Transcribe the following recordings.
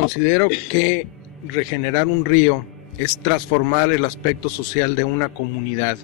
Considero que regenerar un río es transformar el aspecto social de una comunidad.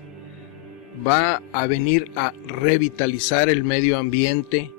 Va a venir a revitalizar el medio ambiente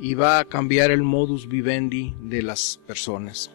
y va a cambiar el modus vivendi de las personas.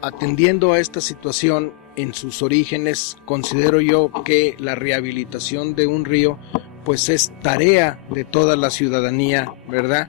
Atendiendo a esta situación en sus orígenes, considero yo que la rehabilitación de un río pues es tarea de toda la ciudadanía, ¿verdad?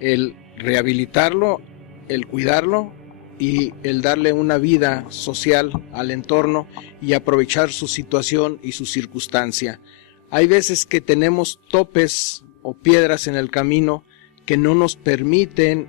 El rehabilitarlo, el cuidarlo y el darle una vida social al entorno y aprovechar su situación y su circunstancia. Hay veces que tenemos topes o piedras en el camino que no nos permiten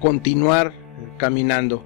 continuar caminando.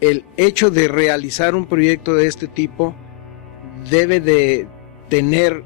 El hecho de realizar un proyecto de este tipo debe de tener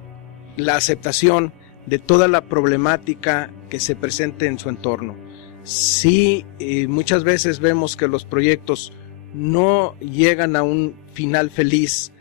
la aceptación de toda la problemática que se presente en su entorno. Sí, muchas veces vemos que los proyectos no llegan a un final feliz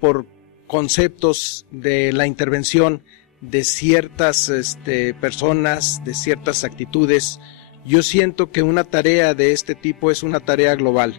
por conceptos de la intervención de ciertas personas, de ciertas actitudes. Yo siento que una tarea de este tipo es una tarea global,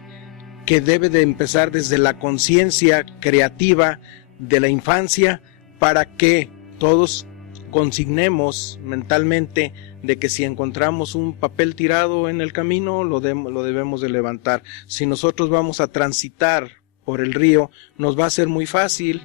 que debe de empezar desde la conciencia creativa de la infancia para que todos consignemos mentalmente de que si encontramos un papel tirado en el camino lo debemos de levantar. Si nosotros vamos a transitar por el río, nos va a ser muy fácil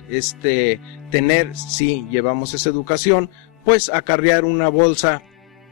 tener, si llevamos esa educación, pues acarrear una bolsa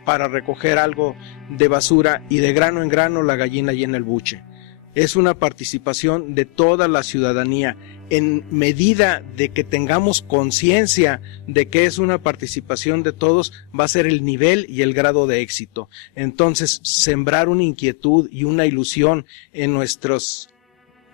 para recoger algo de basura y de grano en grano la gallina llena el buche. Es una participación de toda la ciudadanía. En medida de que tengamos conciencia de que es una participación de todos, va a ser el nivel y el grado de éxito. Entonces, sembrar una inquietud y una ilusión en nuestros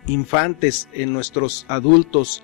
infantes, en nuestros adultos,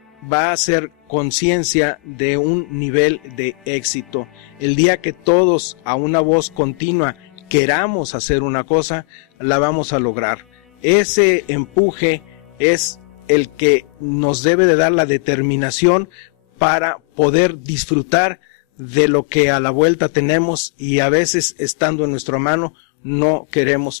va a ser conciencia de un nivel de éxito. El día que todos a una voz continua queramos hacer una cosa, la vamos a lograr. Ese empuje es el que nos debe de dar la determinación para poder disfrutar de lo que a la vuelta tenemos y a veces estando en nuestra mano no queremos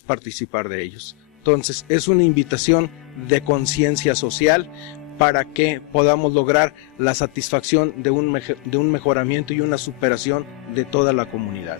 participar de ellos. Entonces es una invitación de conciencia social para que podamos lograr la satisfacción de un mejoramiento y una superación de toda la comunidad.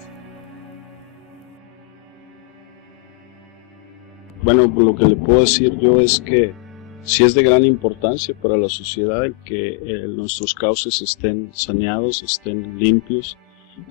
Bueno, lo que le puedo decir yo es que sí es de gran importancia para la sociedad el que nuestros cauces estén saneados, estén limpios,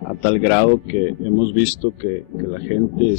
a tal grado que hemos visto que la gente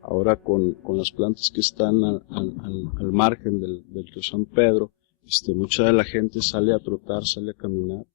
ahora con las plantas que están al margen del río San Pedro, mucha de la gente sale a trotar, sale a caminar,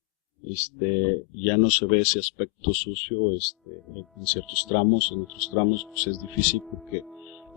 ya no se ve ese aspecto sucio en ciertos tramos, en otros tramos pues es difícil porque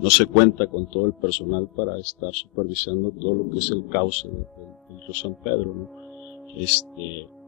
no se cuenta con todo el personal para estar supervisando todo lo que es el cauce del río San Pedro, ¿no?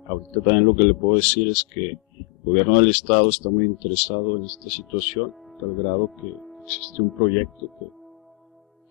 Ahorita también lo que le puedo decir es que el gobierno del estado está muy interesado en esta situación, a tal grado que existe un proyecto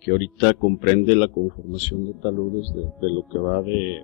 que ahorita comprende la conformación de taludes de lo que va de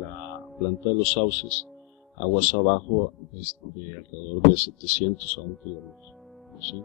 la planta de los sauces, aguas abajo, alrededor de 700 a 1 kilómetro, ¿sí?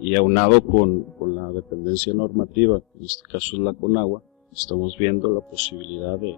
Y aunado con la dependencia normativa, en este caso es la Conagua, estamos viendo la posibilidad de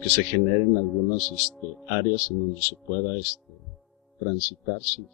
que se generen algunas áreas en donde se pueda transitar sin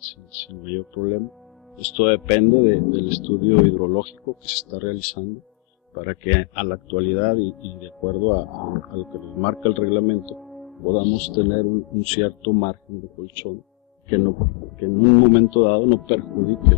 mayor problema. Esto depende del estudio hidrológico que se está realizando para que a la actualidad y de acuerdo a lo que nos marca el reglamento podamos tener un cierto margen de colchón que en un momento dado no perjudique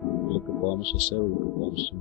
lo que podamos hacer o lo que podamos hacer.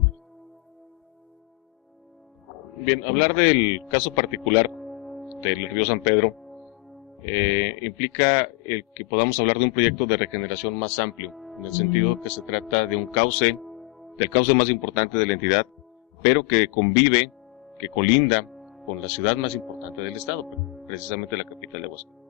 Bien, hablar del caso particular del río San Pedro implica que podamos hablar de un proyecto de regeneración más amplio, en el sentido que se trata de un cauce, del cauce más importante de la entidad, pero que convive, que colinda con la ciudad más importante del estado, precisamente la capital de Aguascalientes.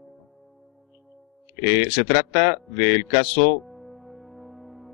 Se trata del caso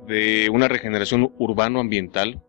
de una regeneración urbano-ambiental.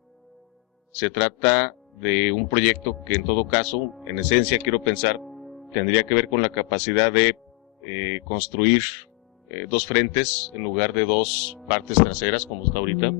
Se trata de un proyecto que en todo caso, en esencia quiero pensar, tendría que ver con la capacidad de construir 2 frentes en lugar de 2 partes traseras como está ahorita.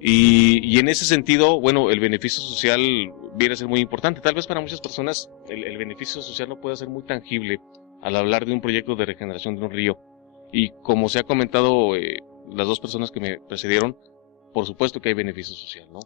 Y en ese sentido, bueno, el beneficio social viene a ser muy importante. Tal vez para muchas personas el beneficio social no pueda ser muy tangible al hablar de un proyecto de regeneración de un río. Y como se ha comentado las dos personas que me precedieron, por supuesto que hay beneficio social, ¿no?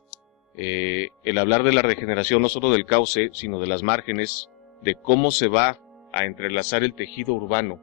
El hablar de la regeneración no solo del cauce, sino de las márgenes, de cómo se va a entrelazar el tejido urbano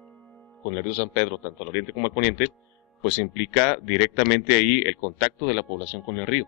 con el río San Pedro, tanto al oriente como al poniente, pues implica directamente ahí el contacto de la población con el río.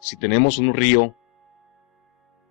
Si tenemos un río,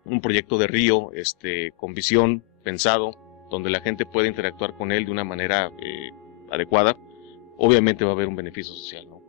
un proyecto de río con visión, pensado, donde la gente puede interactuar con él de una manera adecuada, obviamente va a haber un beneficio social, ¿no?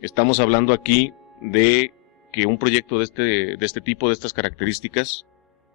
Estamos hablando aquí de que un proyecto de este tipo, de estas características,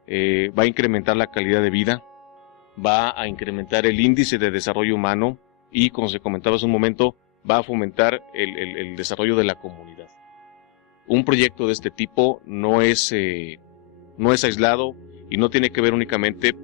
va a incrementar la calidad de vida, va a incrementar el índice de desarrollo humano y, como se comentaba hace un momento, va a fomentar el desarrollo de la comunidad. Un proyecto de este tipo no es aislado y no tiene que ver únicamente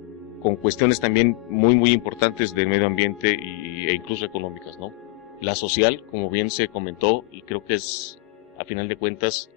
con cuestiones también muy muy importantes del medio ambiente e incluso económicas, ¿no? La social, como bien se comentó, y creo que es, a final de cuentas,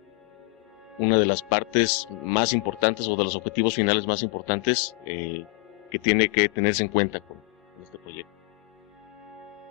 una de las partes más importantes o de los objetivos finales más importantes que tiene que tenerse en cuenta con este proyecto.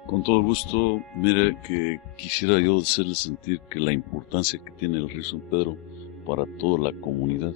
Con todo gusto, mire que quisiera yo hacerle sentir que la importancia que tiene el río San Pedro para toda la comunidad,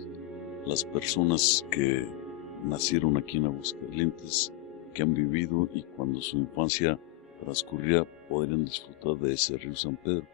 las personas que nacieron aquí en Aguascalientes, que han vivido y cuando su infancia transcurría podrían disfrutar de ese río San Pedro,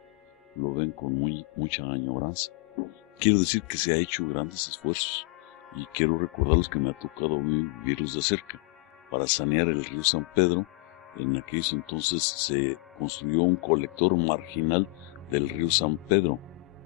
lo ven con mucha añoranza. Quiero decir que se ha hecho grandes esfuerzos y quiero recordarles que me ha tocado vivirlos de cerca. Para sanear el río San Pedro, en aquellos entonces se construyó un colector marginal del río San Pedro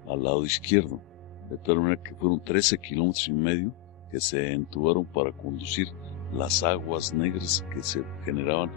al lado izquierdo, de tal manera que fueron 13 kilómetros y medio que se entubaron para conducir las aguas negras que se generaban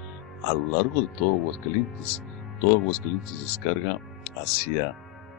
a lo largo de todo Aguascalientes. Todo Aguascalientes descarga hacia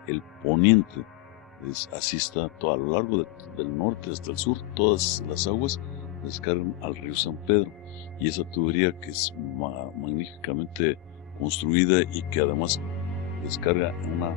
el poniente, así está todo a lo largo del norte hasta el sur, todas las aguas descargan al río San Pedro, y esa tubería que es magníficamente construida y que además descarga una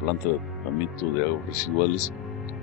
planta de tratamiento de aguas residuales,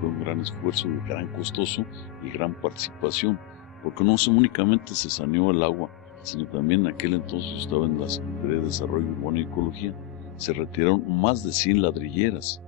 fue un gran esfuerzo, gran costoso y gran participación, porque no únicamente se saneó el agua, sino también en aquel entonces yo estaba en la Secretaría de Desarrollo Urbano y Ecología, se retiraron más de 100 ladrilleras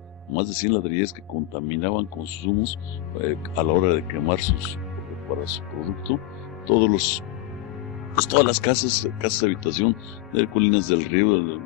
que contaminaban con sus humos a la hora de quemar para su producto. Todas las casas de habitación de Colinas del Río,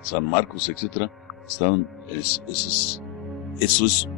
San Marcos, etcétera, estaban, eso es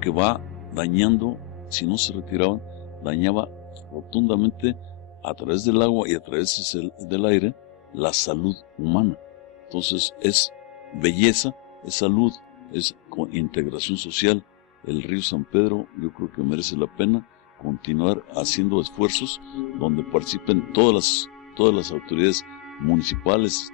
que va dañando, si no se retiraban, dañaba rotundamente a través del agua y a través del aire la salud humana. Entonces es belleza, es salud, es integración social. El río San Pedro yo creo que merece la pena continuar haciendo esfuerzos donde participen todas las autoridades municipales,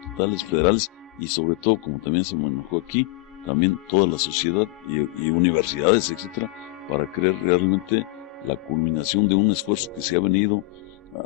estatales, federales y sobre todo, como también se manejó aquí, también toda la sociedad y universidades, etcétera, para crear realmente la culminación de un esfuerzo que se ha venido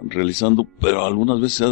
realizando, pero algunas veces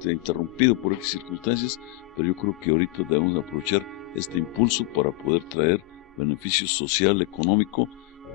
se ha interrumpido por X circunstancias, pero yo creo que ahorita debemos aprovechar este impulso para poder traer beneficio social, económico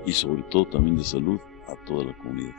y sobre todo también de salud a toda la comunidad.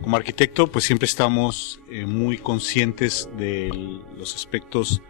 Como arquitecto, pues siempre estamos muy conscientes de los aspectos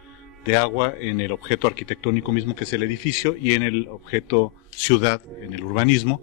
de agua en el objeto arquitectónico mismo que es el edificio y en el objeto ciudad, en el urbanismo.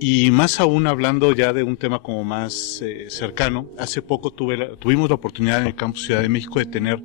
Y más aún hablando ya de un tema como más cercano, hace poco tuvimos la oportunidad en el Campus Ciudad de México de tener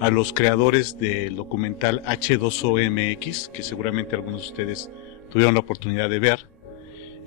a los creadores del documental H2OMX, que seguramente algunos de ustedes tuvieron la oportunidad de ver.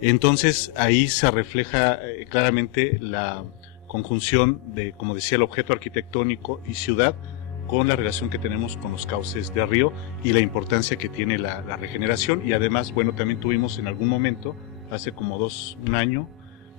Entonces ahí se refleja claramente la conjunción de, como decía, el objeto arquitectónico y ciudad con la relación que tenemos con los cauces de río y la importancia que tiene la regeneración. Y además, bueno, también tuvimos en algún momento, hace como un año,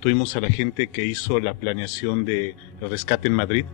tuvimos a la gente que hizo la planeación del rescate en Madrid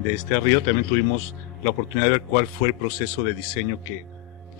de este río. También tuvimos la oportunidad de ver cuál fue el proceso de diseño que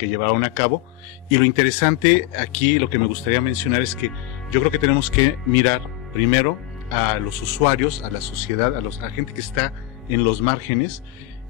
llevaron a cabo. Y lo interesante aquí, lo que me gustaría mencionar es que yo creo que tenemos que mirar primero a los usuarios, a la sociedad, a la gente que está en los márgenes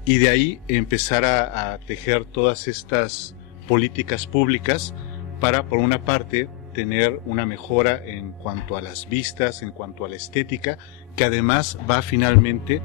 y de ahí empezar a tejer todas estas políticas públicas para, por una parte, tener una mejora en cuanto a las vistas, en cuanto a la estética, que además va finalmente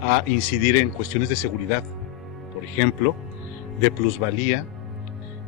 a incidir en cuestiones de seguridad, por ejemplo, de plusvalía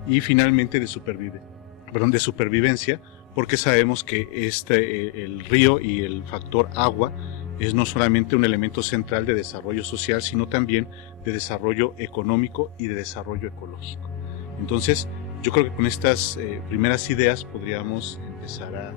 y finalmente de supervivencia, porque sabemos que el río y el factor agua es no solamente un elemento central de desarrollo social, sino también de desarrollo económico y de desarrollo ecológico. Entonces, yo creo que con estas primeras ideas podríamos empezar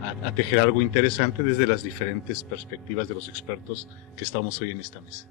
a tejer algo interesante desde las diferentes perspectivas de los expertos que estamos hoy en esta mesa.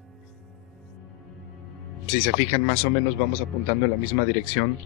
Si se fijan, más o menos vamos apuntando en la misma dirección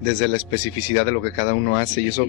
desde la especificidad de lo que cada uno hace, y eso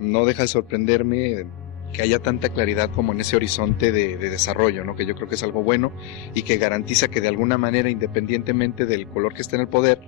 no deja de sorprenderme que haya tanta claridad como en ese horizonte de desarrollo, ¿no? Que yo creo que es algo bueno y que garantiza que de alguna manera, independientemente del color que esté en el poder,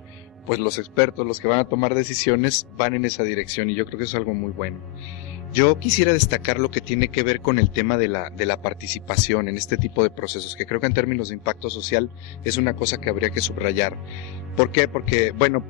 pues los expertos, los que van a tomar decisiones, van en esa dirección, y yo creo que eso es algo muy bueno. Yo quisiera destacar lo que tiene que ver con el tema de la participación en este tipo de procesos, que creo que en términos de impacto social es una cosa que habría que subrayar. ¿Por qué? Porque, bueno,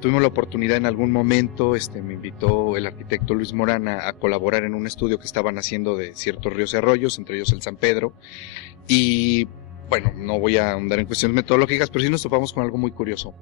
tuvimos la oportunidad en algún momento, me invitó el arquitecto Luis Morán a colaborar en un estudio que estaban haciendo de ciertos ríos y arroyos, entre ellos el San Pedro, y bueno, no voy a ahondar en cuestiones metodológicas, pero sí nos topamos con algo muy curioso.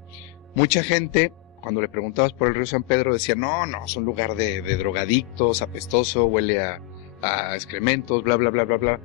Mucha gente, cuando le preguntabas por el río San Pedro, decía, no, es un lugar de drogadictos, apestoso, huele a excrementos, bla, bla, bla, bla, bla.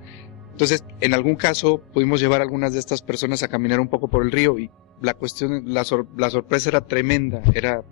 Entonces, en algún caso, pudimos llevar a algunas de estas personas a caminar un poco por el río, y la sorpresa era tremenda, era,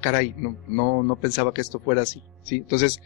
caray, no pensaba que esto fuera así, ¿sí? Entonces,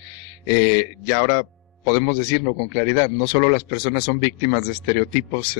ya ahora podemos decirlo con claridad, no solo las personas son víctimas de estereotipos,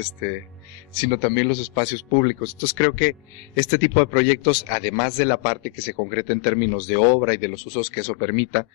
sino también los espacios públicos. Entonces creo que este tipo de proyectos, además de la parte que se concreta en términos de obra y de los usos que eso permita,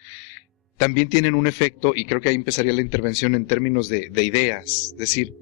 también tienen un efecto, y creo que ahí empezaría la intervención en términos de ideas. Es decir,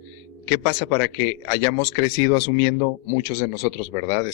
¿qué pasa para que hayamos crecido asumiendo muchos de nosotros, verdad?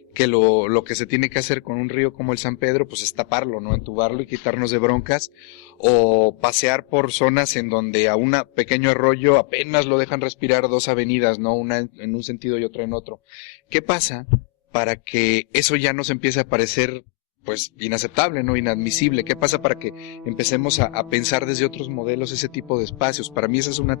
Que lo que se tiene que hacer con un río como el San Pedro, pues es taparlo, ¿no? Entubarlo y quitarnos de broncas, o pasear por zonas en donde a un pequeño arroyo apenas lo dejan respirar 2 avenidas, ¿no? Una en un sentido y otra en otro. ¿Qué pasa para que eso ya nos empiece a parecer, pues, inaceptable, ¿no? Inadmisible? ¿Qué pasa para que empecemos a pensar desde otros modelos ese tipo de espacios? Para mí esa es una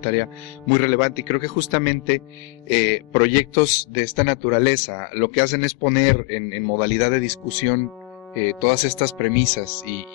tarea muy relevante, y creo que justamente proyectos de esta naturaleza lo que hacen es poner en modalidad de discusión todas estas premisas y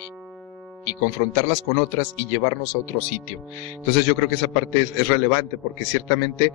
confrontarlas con otras y llevarnos a otro sitio. Entonces yo creo que esa parte es relevante, porque ciertamente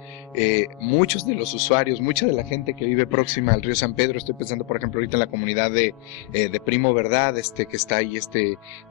muchos de los usuarios, mucha de la gente que vive próxima al río San Pedro, estoy pensando por ejemplo ahorita en la comunidad de Primo Verdad, que está ahí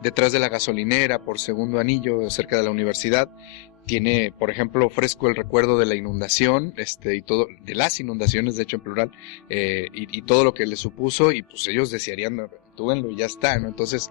detrás de la gasolinera por Segundo Anillo, cerca de la universidad, tiene, por ejemplo, fresco el recuerdo de la inundación, y todo, de las inundaciones, de hecho en plural, y todo lo que le supuso, y pues ellos desearían, túvenlo y ya está, ¿no? Entonces,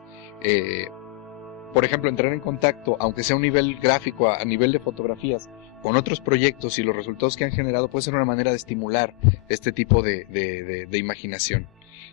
por ejemplo, entrar en contacto, aunque sea a un nivel gráfico, a nivel de fotografías, con otros proyectos y los resultados que han generado, puede ser una manera de estimular este tipo de imaginación.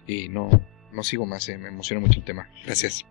Y no sigo más, me emociona mucho el tema. Gracias.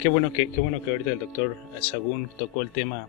Qué bueno que ahorita el doctor Sagún tocó el tema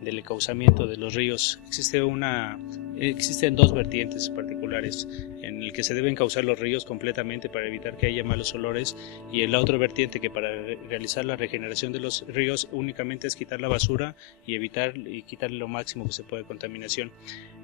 del encauzamiento de los ríos. Existen 2 vertientes particulares en el que se deben encauzar los ríos completamente para evitar que haya malos olores, y en la otra vertiente que para realizar la regeneración de los ríos únicamente es quitar la basura y quitarle lo máximo que se puede de contaminación.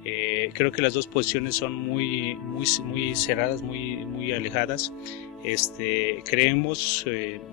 Creo que las 2 posiciones son muy cerradas, muy alejadas. Creemos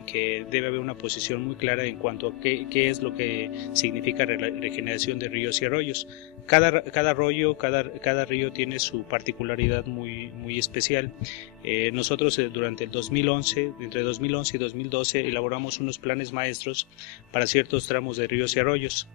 que debe haber una posición muy clara en cuanto a qué es lo que significa regeneración de ríos y arroyos. Cada arroyo, cada río tiene su particularidad muy especial. Nosotros durante el 2011, entre 2011 y 2012, elaboramos unos planes maestros para ciertos tramos de ríos y arroyos.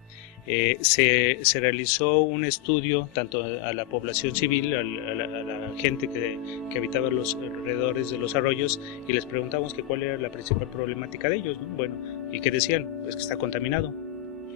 Se realizó un estudio tanto a la población civil, a la gente que habitaba los alrededores de los arroyos, y les preguntamos que cuál era la principal problemática de ellos, ¿no? Bueno, y que decían, pues que está contaminado,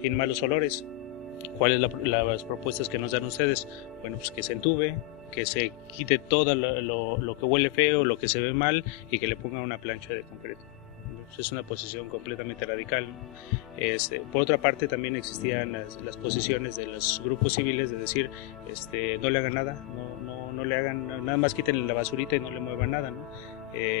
tiene malos olores. ¿Cuáles las propuestas que nos dan ustedes? Bueno, pues que se entube, que se quite todo lo que huele feo, lo que se ve mal, y que le pongan una plancha de concreto. Es una posición completamente radical. Por otra parte, también existían las posiciones de los grupos civiles de decir, no le hagan nada, no le hagan nada más, quiten la basurita y no le muevan nada, ¿no?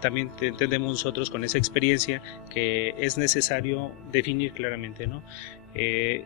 También entendemos nosotros con esa experiencia que es necesario definir claramente, ¿no?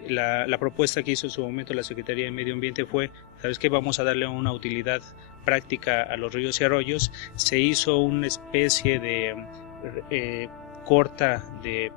La propuesta que hizo en su momento la Secretaría de Medio Ambiente fue, ¿sabes qué? Vamos a darle una utilidad práctica a los ríos y arroyos. Se hizo una especie de corta de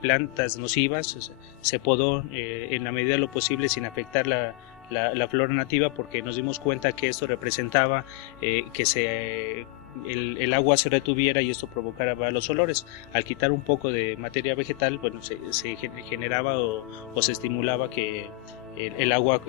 plantas nocivas, o sea, se podó en la medida de lo posible sin afectar la flora nativa, porque nos dimos cuenta que esto representaba que el agua se retuviera y esto provocara malos olores. Al quitar un poco de materia vegetal, bueno, se generaba o se estimulaba que el agua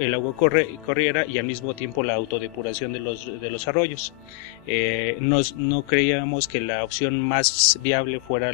corriera, y al mismo tiempo la autodepuración de los arroyos. No creíamos que la opción más viable fuera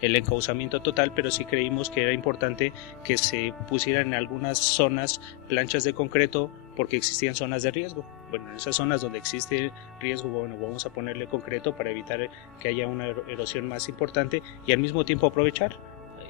el encauzamiento total, pero sí creímos que era importante que se pusieran en algunas zonas planchas de concreto, porque existían zonas de riesgo. Bueno, en esas zonas donde existe riesgo, bueno, vamos a ponerle concreto para evitar que haya una erosión más importante y al mismo tiempo aprovechar.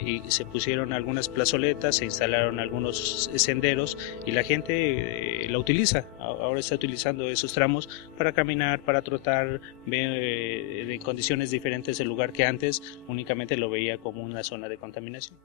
Y se pusieron algunas plazoletas, se instalaron algunos senderos y la gente la utiliza. Ahora está utilizando esos tramos para caminar, para trotar, en condiciones diferentes del lugar que antes únicamente lo veía como una zona de contaminación.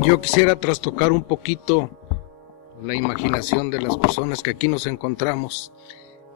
Yo quisiera trastocar un poquito la imaginación de las personas que aquí nos encontramos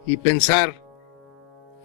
y pensar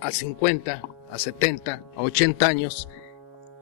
a 50, a 70, a 80 años,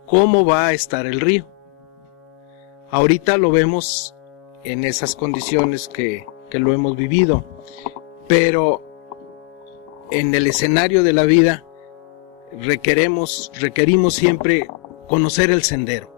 ¿cómo va a estar el río? Ahorita lo vemos en esas condiciones que lo hemos vivido, pero en el escenario de la vida requerimos siempre conocer el sendero.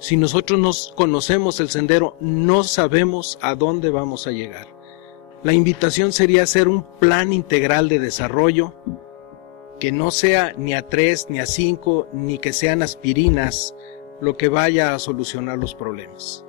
Si nosotros no conocemos el sendero, no sabemos a dónde vamos a llegar. La invitación sería hacer un plan integral de desarrollo que no sea ni a 3, ni a 5, ni que sean aspirinas lo que vaya a solucionar los problemas,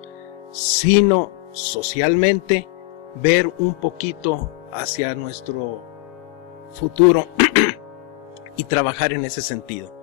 sino socialmente ver un poquito hacia nuestro futuro y trabajar en ese sentido,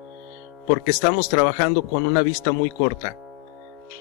porque estamos trabajando con una vista muy corta.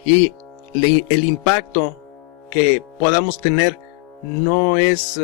Y el impacto que podamos tener no es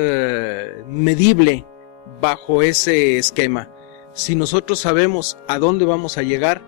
medible bajo ese esquema. Si nosotros sabemos a dónde vamos a llegar,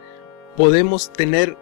podemos tener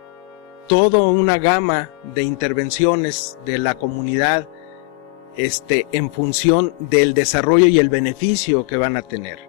toda una gama de intervenciones de la comunidad en función del desarrollo y el beneficio que van a tener.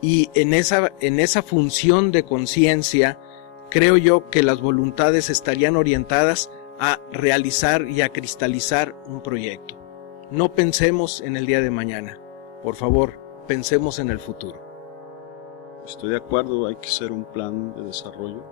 Y en esa función de conciencia, creo yo que las voluntades estarían orientadas a realizar y a cristalizar un proyecto. No pensemos en el día de mañana, por favor, pensemos en el futuro. Estoy de acuerdo, hay que hacer un plan de desarrollo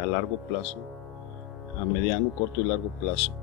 a largo plazo, a mediano, corto y largo plazo.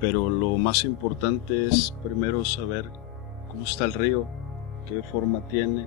Pero lo más importante es primero saber cómo está el río, qué forma tiene,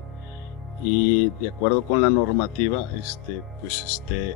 y de acuerdo con la normativa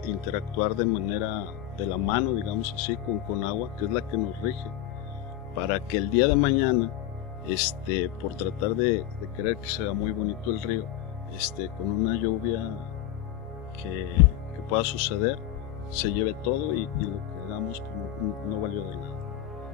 interactuar de manera de la mano, digamos así, con agua, que es la que nos rige, para que el día de mañana por tratar de querer que sea muy bonito el río, con una lluvia que pueda suceder, se lleve todo y lo que hagamos no valió de nada.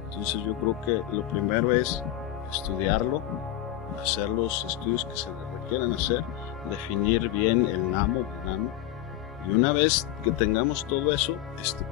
Entonces yo creo que lo primero es estudiarlo, hacer los estudios que se requieran hacer, definir bien el NAMO, y una vez que tengamos todo eso,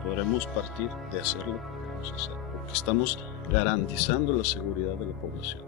podremos partir de hacer lo que queremos hacer, porque estamos garantizando la seguridad de la población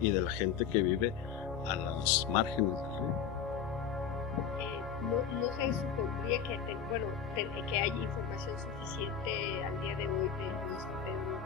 y de la gente que vive a las márgenes del río. No se supondría que haya información suficiente al día de hoy de Luis Pedro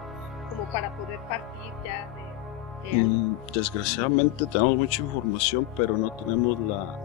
como para poder partir ya de algo. Desgraciadamente tenemos mucha información, pero no tenemos la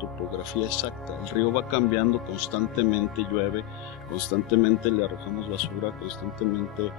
topografía exacta. El río va cambiando constantemente, llueve, constantemente le arrojamos basura, constantemente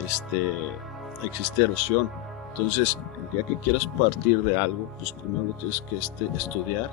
existe erosión. Entonces, el día que quieras partir de algo, pues primero lo tienes que estudiar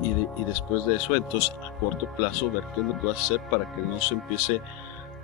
y después de eso, entonces a corto plazo ver qué es lo que vas a hacer para que no se empiece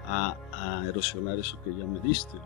a erosionar eso que ya me diste.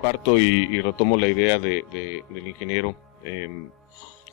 Parto y retomo la idea del ingeniero en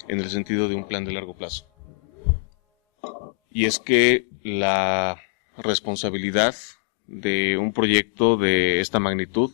el sentido de un plan de largo plazo. Y es que la responsabilidad de un proyecto de esta magnitud,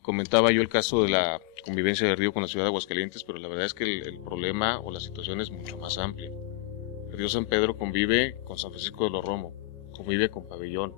comentaba yo el caso de la convivencia del río con la ciudad de Aguascalientes, pero la verdad es que el problema o la situación es mucho más amplia. El río San Pedro convive con San Francisco de los Romo, convive con Pabellón,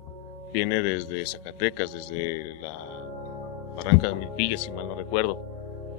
viene desde Zacatecas, desde la Barranca de Milpillas, si mal no recuerdo.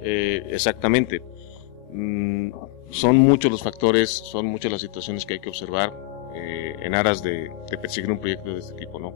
Exactamente. Son muchos los factores, son muchas las situaciones que hay que observar en aras de perseguir un proyecto de este tipo, ¿no?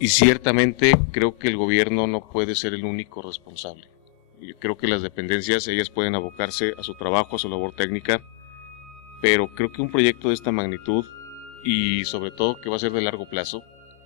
Y ciertamente creo que el gobierno no puede ser el único responsable. Yo creo que las dependencias, ellas pueden abocarse a su trabajo, a su labor técnica, pero creo que un proyecto de esta magnitud, y sobre todo que va a ser de largo plazo,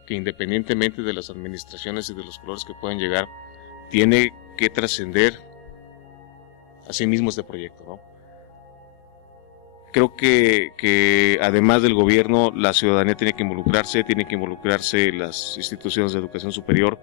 que independientemente de las administraciones y de los colores que puedan llegar, tiene que trascender a sí mismo este proyecto, ¿no? Creo que además del gobierno, la ciudadanía tiene que involucrarse las instituciones de educación superior.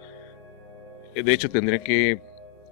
De hecho,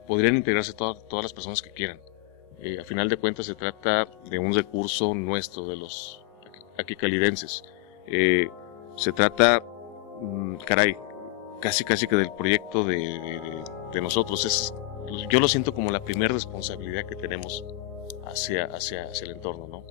podrían integrarse todas las personas que quieran. A final de cuentas se trata de un recurso nuestro, de los aquicalidenses. Se trata, casi que del proyecto de nosotros. Yo lo siento como la primera responsabilidad que tenemos hacia el entorno, ¿no?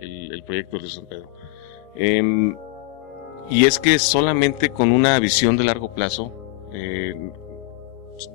El proyecto de Río San Pedro. Y es que solamente con una visión de largo plazo,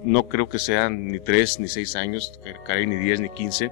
no creo que sean ni 3 ni 6 años, caray, ni 10 ni 15.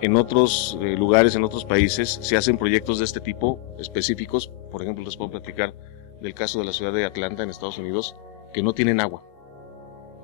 En otros lugares, en otros países, se hacen proyectos de este tipo específicos. Por ejemplo, les puedo platicar del caso de la ciudad de Atlanta, en Estados Unidos, que no tienen agua.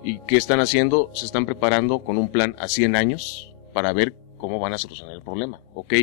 ¿Y qué están haciendo? Se están preparando con un plan a 100 años para ver cómo van a solucionar el problema. Ok,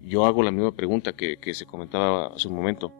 yo hago la misma pregunta que se comentaba hace un momento.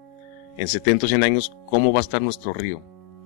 En 70 o 100 años, ¿cómo va a estar nuestro río?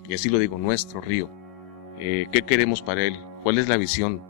Y así lo digo, nuestro río. ¿Qué queremos para él? ¿Cuál es la visión?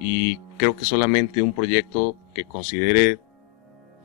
Y creo que solamente un proyecto que considere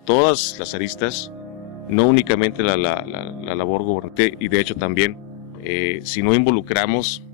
todas las aristas, no únicamente la labor gubernamental, y de hecho también, si no involucramos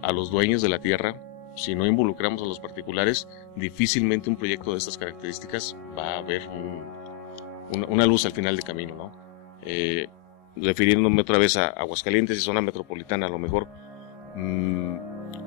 a los dueños de la tierra, si no involucramos a los particulares, difícilmente un proyecto de estas características va a haber una luz al final del camino, ¿no? Refiriéndome otra vez a Aguascalientes y zona metropolitana, a lo mejor,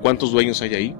¿cuántos dueños hay ahí?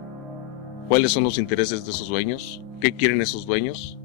¿Cuáles son los intereses de esos dueños? ¿Qué quieren esos dueños?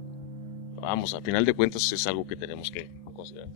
Vamos, a final de cuentas es algo que tenemos que considerar.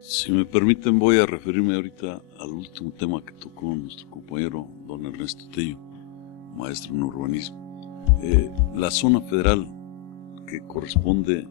Si me permiten, voy a referirme ahorita al último tema que tocó nuestro compañero don Ernesto Tello, maestro en urbanismo. La zona federal que corresponde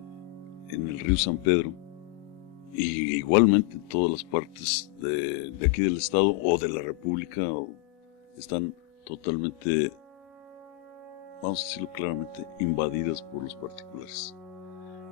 en el río San Pedro, y igualmente en todas las partes de aquí del estado o de la república, están totalmente, vamos a decirlo claramente, invadidas por los particulares.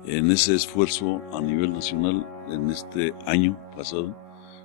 En ese esfuerzo a nivel nacional, en este año pasado,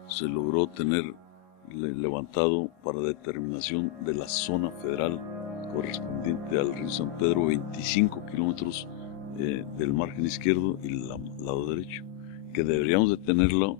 se logró tener levantado para determinación de la zona federal correspondiente al río San Pedro 25 kilómetros del margen izquierdo y el lado derecho, que deberíamos de tenerlo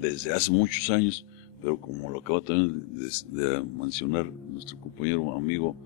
desde hace muchos años, pero como lo acaba también de mencionar nuestro compañero amigo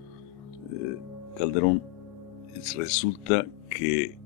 Calderón, resulta que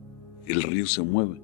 el río se mueve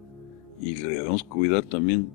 y debemos cuidar también,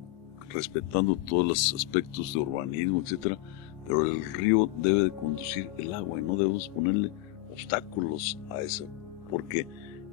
respetando todos los aspectos de urbanismo, etcétera, pero el río debe de conducir el agua y no debemos ponerle obstáculos a eso, porque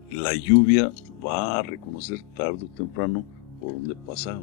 la lluvia va a reconocer tarde o temprano por donde pasaba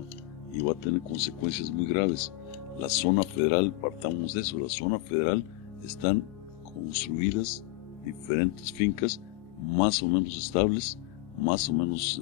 y va a tener consecuencias muy graves. La zona federal, partamos de eso, la zona federal están construidas diferentes fincas más o menos estables, más o menos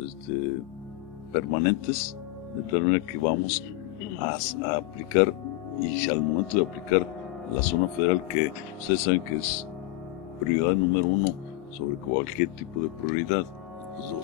permanentes, de tal manera que vamos a aplicar, y al momento de aplicar la zona federal, que ustedes saben que es prioridad número 1 sobre cualquier tipo de prioridad,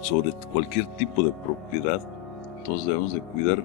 sobre cualquier tipo de propiedad, entonces debemos de cuidar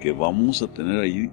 que vamos a tener ahí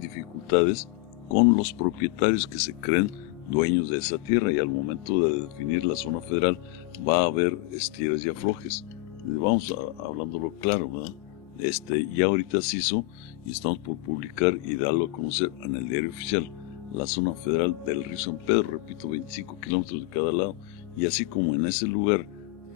dificultades con los propietarios que se creen dueños de esa tierra, y al momento de definir la zona federal va a haber estires y aflojes. Vamos hablándolo claro, ¿verdad? Ya ahorita se hizo y estamos por publicar y darlo a conocer en el diario oficial la zona federal del río San Pedro, repito, 25 kilómetros de cada lado, y así como en ese lugar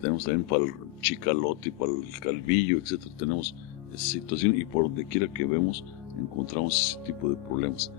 tenemos también para el Chicalote, para el Calvillo, etcétera, tenemos esa situación, y por donde quiera que vemos encontramos ese tipo de problemas.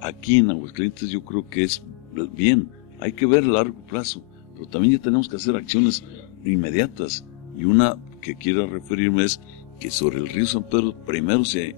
Aquí en Aguascalientes yo creo que es bien, hay que ver a largo plazo, pero también ya tenemos que hacer acciones inmediatas, y una que quiero referirme es que sobre el río San Pedro primero se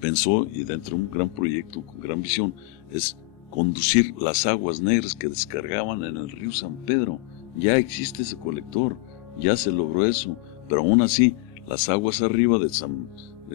pensó, y dentro de un gran proyecto con gran visión, es conducir las aguas negras que descargaban en el río San Pedro. Ya existe ese colector, ya se logró eso, pero aún así las aguas arriba de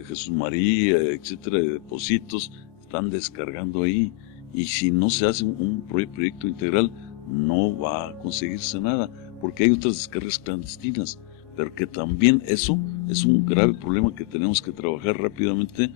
Jesús María, etcétera, de Pocitos, están descargando ahí, y si no se hace un proyecto integral no va a conseguirse nada, porque hay otras descargas clandestinas, pero que también eso es un grave problema que tenemos que trabajar rápidamente,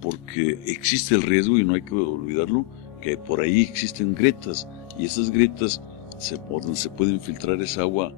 porque existe el riesgo, y no hay que olvidarlo, que por ahí existen grietas, y esas grietas se puede infiltrar esa agua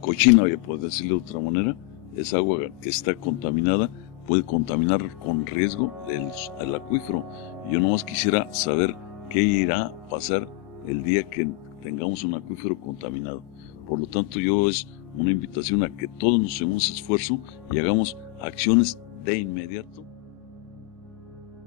cochina, por decirlo de otra manera, esa agua que está contaminada puede contaminar con riesgo el acuífero. Yo nomás quisiera saber qué irá a pasar el día que tengamos un acuífero contaminado. Por lo tanto, es una invitación a que todos nos hagamos esfuerzo y hagamos acciones de inmediato.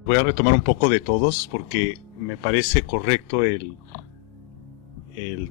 Voy a retomar un poco de todos, porque me parece correcto el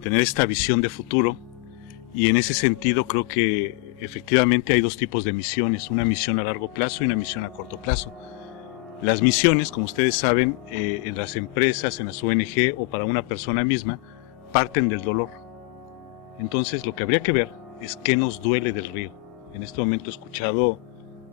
tener esta visión de futuro, y en ese sentido creo que efectivamente hay dos tipos de misiones, una misión a largo plazo y una misión a corto plazo. Las misiones, como ustedes saben, en las empresas, en las ONG o para una persona misma, parten del dolor. Entonces lo que habría que ver es qué nos duele del río. En este momento he escuchado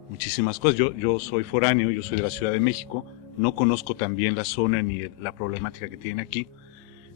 muchísimas cosas. Yo soy foráneo, yo soy de la Ciudad de México, no conozco tan bien la zona ni la problemática que tiene aquí.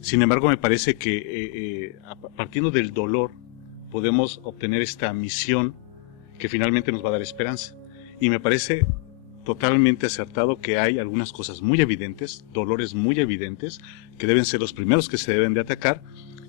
Sin embargo, me parece que partiendo del dolor podemos obtener esta misión que finalmente nos va a dar esperanza. Y me parece totalmente acertado que hay algunas cosas muy evidentes, dolores muy evidentes, que deben ser los primeros que se deben de atacar,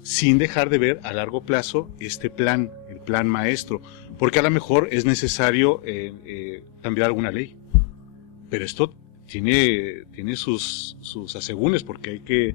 sin dejar de ver a largo plazo este plan, el plan maestro, porque a lo mejor es necesario cambiar alguna ley, pero esto tiene sus asegúnes, porque hay que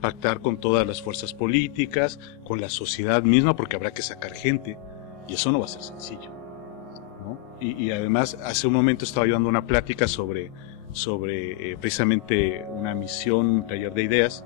pactar con todas las fuerzas políticas, con la sociedad misma, porque habrá que sacar gente, y eso no va a ser sencillo, ¿no? Y además, hace un momento estaba yo dando una plática sobre precisamente una misión, un taller de ideas,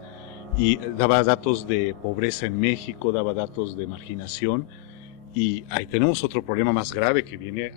y daba datos de pobreza en México, daba datos de marginación, y ahí tenemos otro problema más grave que viene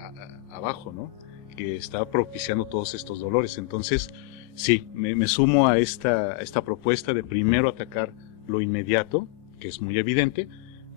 abajo, ¿no? Que está propiciando todos estos dolores. Entonces, sí, me sumo a esta propuesta de primero atacar lo inmediato, que es muy evidente,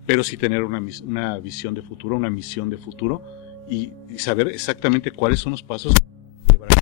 pero sí tener una visión de futuro, una misión de futuro, y saber exactamente cuáles son los pasos que llevará,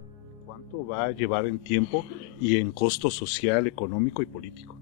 cuánto va a llevar en tiempo y en costo social, económico y político.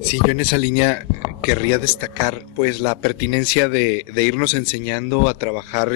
Sí, yo en esa línea querría destacar pues la pertinencia de irnos enseñando a trabajar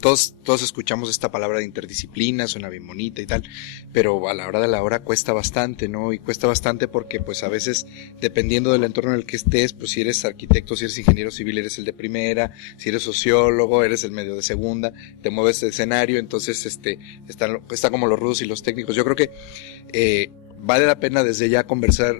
todos escuchamos esta palabra de interdisciplina, suena bien bonita y tal, pero a la hora de la hora cuesta bastante, ¿no? Y cuesta bastante porque pues a veces, dependiendo del entorno en el que estés, pues si eres arquitecto, si eres ingeniero civil, eres el de primera, si eres sociólogo, eres el medio de segunda, te mueves de escenario, entonces está como los rudos y los técnicos. Yo creo que vale la pena desde ya comenzar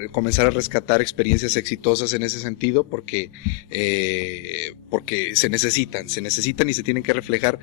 a rescatar experiencias exitosas en ese sentido, porque se necesitan y se tienen que reflejar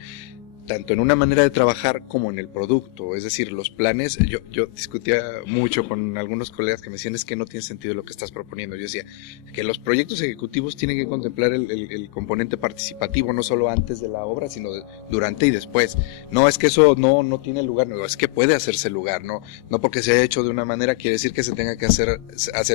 tanto en una manera de trabajar como en el producto. Es decir, los planes, yo discutía mucho con algunos colegas que me decían, es que no tiene sentido lo que estás proponiendo. Yo decía que los proyectos ejecutivos tienen que contemplar el componente participativo, no solo antes de la obra, sino durante y después. No es que eso no tiene lugar, no, es que puede hacerse lugar, no porque se haya hecho de una manera quiere decir que se tenga que hacer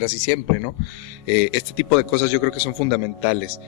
así siempre, ¿no? Este tipo de cosas yo creo que son fundamentales.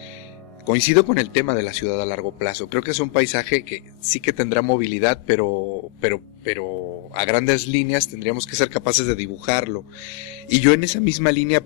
Coincido con el tema de la ciudad a largo plazo. Creo que es un paisaje que sí que tendrá movilidad, pero a grandes líneas tendríamos que ser capaces de dibujarlo. Y yo en esa misma línea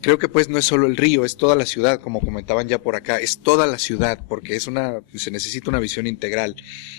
creo que pues no es solo el río, es toda la ciudad, como comentaban ya por acá, es toda la ciudad, porque se necesita una visión integral.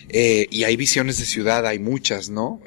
Y hay visiones de ciudad, hay muchas, ¿no?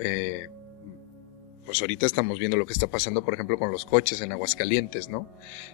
Pues ahorita estamos viendo lo que está pasando, por ejemplo, con los coches en Aguascalientes, ¿no?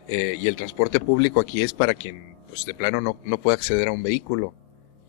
Y el transporte público aquí es para quien, pues de plano no puede acceder a un vehículo.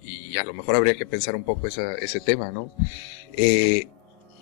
y a lo mejor habría que pensar un poco ese tema, ¿no?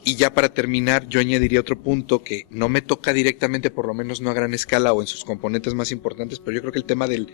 Y ya para terminar, yo añadiría otro punto que no me toca directamente, por lo menos no a gran escala o en sus componentes más importantes, pero yo creo que el tema del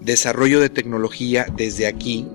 desarrollo de tecnología desde aquí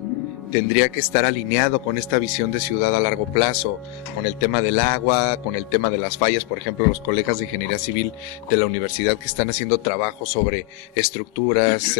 tendría que estar alineado con esta visión de ciudad a largo plazo, con el tema del agua, con el tema de las fallas. Por ejemplo, los colegas de ingeniería civil de la universidad que están haciendo trabajo sobre estructuras,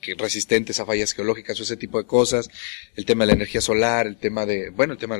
que resistentes a fallas geológicas o ese tipo de cosas, el tema de la energía solar, el tema de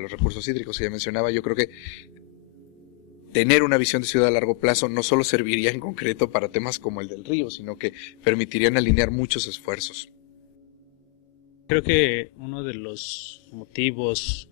los recursos hídricos que ya mencionaba. Yo creo que tener una visión de ciudad a largo plazo no solo serviría en concreto para temas como el del río, sino que permitirían alinear muchos esfuerzos. Creo que uno de los motivos,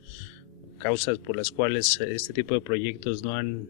causas por las cuales este tipo de proyectos no han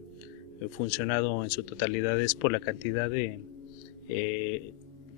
funcionado en su totalidad es por la cantidad de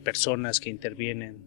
personas que intervienen.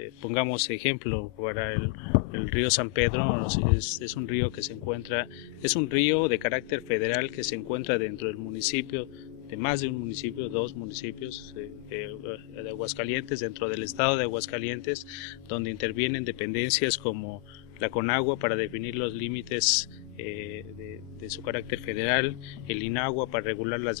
Pongamos ejemplo para el río San Pedro. Es un río que se encuentra, es un río de carácter federal que se encuentra dentro del municipio, de más de un municipio, 2 municipios de Aguascalientes, dentro del estado de Aguascalientes, donde intervienen dependencias como la Conagua para definir los límites de su carácter federal, el INAHUA para regular las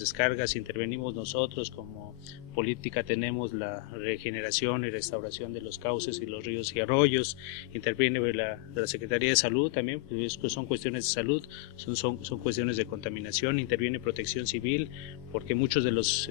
descargas, intervenimos nosotros como política, tenemos la regeneración y restauración de los cauces y los ríos y arroyos, interviene la Secretaría de Salud también, pues son cuestiones de salud, son cuestiones de contaminación, interviene Protección Civil, porque muchos de los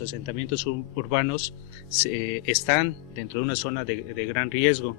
asentamientos urbanos están dentro de una zona de gran riesgo.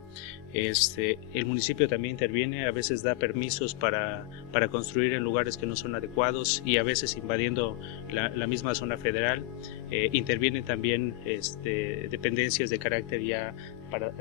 El municipio también interviene, a veces da permisos para construir en lugares que no son adecuados y a veces invadiendo la misma zona federal. Intervienen también dependencias de carácter ya para,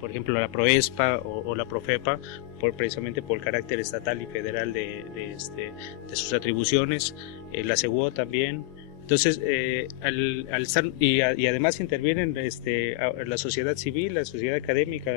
por ejemplo, la Proespa o la Profepa, precisamente por el carácter estatal y federal de sus atribuciones. La SEGUO también. Entonces, al estar, y además intervienen la sociedad civil, la sociedad académica,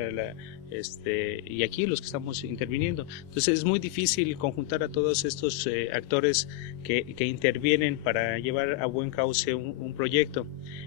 y aquí los que estamos interviniendo. Entonces, es muy difícil conjuntar a todos estos actores que intervienen para llevar a buen cauce un proyecto.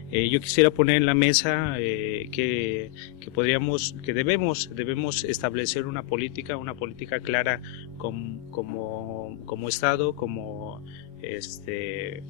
Yo quisiera poner en la mesa que debemos establecer una política clara como Estado, como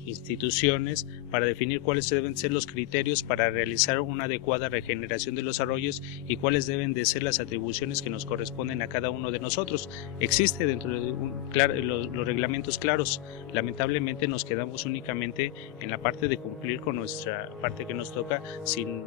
instituciones, para definir cuáles deben ser los criterios para realizar una adecuada regeneración de los arroyos y cuáles deben de ser las atribuciones que nos corresponden a cada uno de nosotros. Existe dentro de los reglamentos claros. Lamentablemente nos quedamos únicamente en la parte de cumplir con nuestra parte que nos toca, sin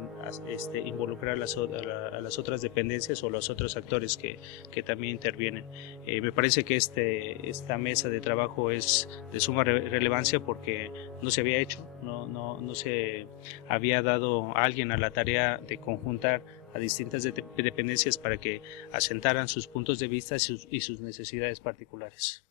involucrar a las otras dependencias o los otros actores que también intervienen. Me parece que esta mesa de trabajo es de suma relevancia porque no se había hecho, no se había dado a alguien a la tarea de conjuntar a distintas dependencias para que asentaran sus puntos de vista y sus necesidades particulares.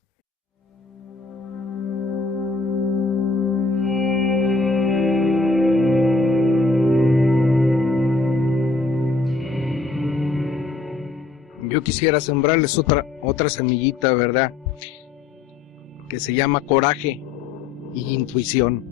Yo quisiera sembrarles otra semillita, ¿verdad?, que se llama coraje y intuición.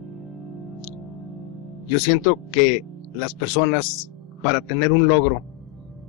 Yo siento que las personas, para tener un logro,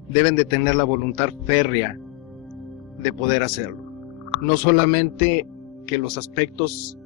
deben de tener la voluntad férrea de poder hacerlo. No solamente que los aspectos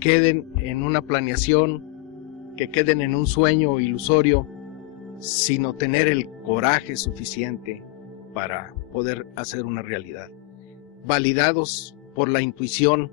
queden en una planeación, que queden en un sueño ilusorio, sino tener el coraje suficiente para poder hacer una realidad. Validados por la intuición,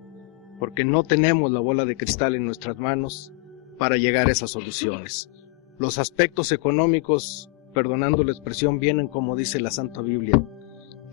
porque no tenemos la bola de cristal en nuestras manos para llegar a esas soluciones. Los aspectos económicos, perdonando la expresión, vienen como dice la Santa Biblia,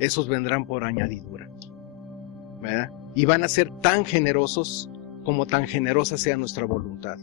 esos vendrán por añadidura, ¿verdad? Y van a ser tan generosos como tan generosa sea nuestra voluntad.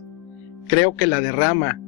Creo que la derrama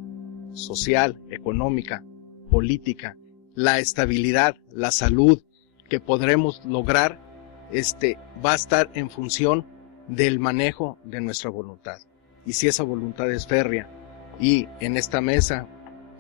social, económica, política, la estabilidad, la salud que podremos lograr, va a estar en función del manejo de nuestra voluntad. Y si esa voluntad es férrea, y en esta mesa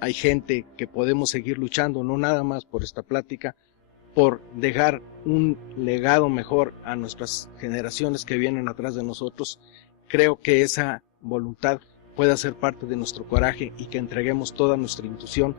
hay gente que podemos seguir luchando, no nada más por esta plática, por dejar un legado mejor a nuestras generaciones que vienen atrás de nosotros, creo que esa voluntad pueda ser parte de nuestro coraje y que entreguemos toda nuestra intuición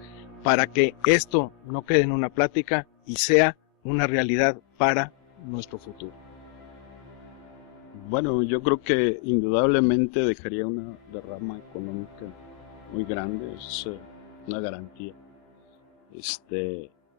para que esto no quede en una plática y sea una realidad para nuestro futuro? Bueno, yo creo que indudablemente dejaría una derrama económica muy grande, es una garantía.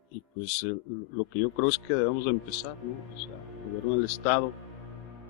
Y pues lo que yo creo es que debemos de empezar, ¿no? O sea, el gobierno del estado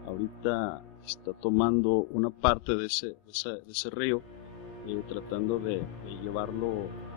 ahorita está tomando una parte de ese río, tratando de llevarlo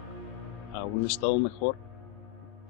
a un estado mejor,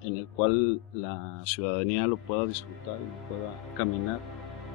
en el cual la ciudadanía lo pueda disfrutar y lo pueda caminar,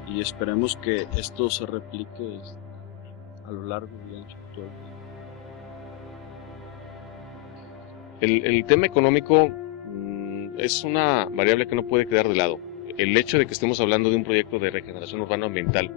y esperemos que esto se replique a lo largo y ancho de todo el país. El tema económico es una variable que no puede quedar de lado. El hecho de que estemos hablando de un proyecto de regeneración urbana ambiental,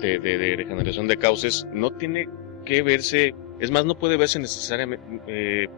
de regeneración de cauces, no tiene que verse, es más, no puede verse necesariamente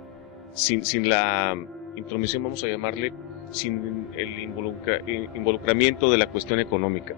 sin la intromisión, vamos a llamarle, sin el involucramiento de la cuestión económica.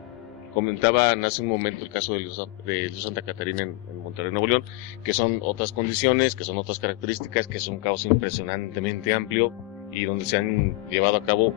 Comentaban hace un momento el caso de Santa Catarina en Monterrey, Nuevo León, que son otras condiciones, que son otras características, que es un cauce impresionantemente amplio y donde se han llevado a cabo,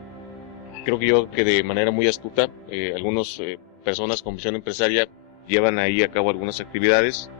creo que de manera muy astuta, algunas personas con visión empresaria llevan ahí a cabo algunas actividades,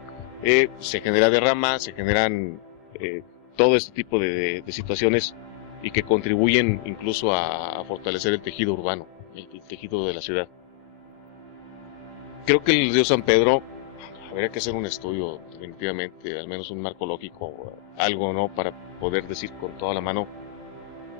se genera derrama, se generan todo este tipo de situaciones y que contribuyen incluso a fortalecer el tejido urbano, el tejido de la ciudad. Creo que el río San Pedro, habría que hacer un estudio, definitivamente, al menos un marco lógico, algo, ¿no?, para poder decir con toda la mano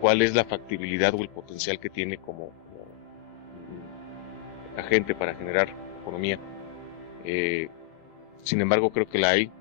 cuál es la factibilidad o el potencial que tiene como agente para generar economía. Sin embargo, creo que la hay.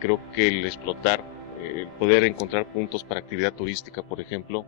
Creo que el explotar, el poder encontrar puntos para actividad turística, por ejemplo,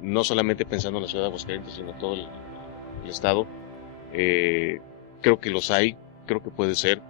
no solamente pensando en la ciudad de Aguascalientes, sino todo el estado, creo que los hay, creo que puede ser.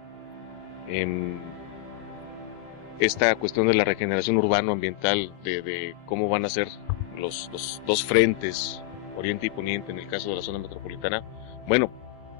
Esta cuestión de la regeneración urbano-ambiental, de cómo van a ser los dos frentes, oriente y poniente, en el caso de la zona metropolitana, bueno,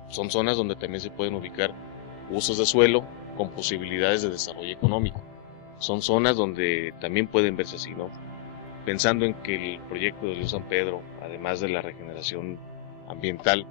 son zonas donde también se pueden ubicar usos de suelo con posibilidades de desarrollo económico. Son zonas donde también pueden verse así, ¿no? Pensando en que el proyecto de río San Pedro, además de la regeneración ambiental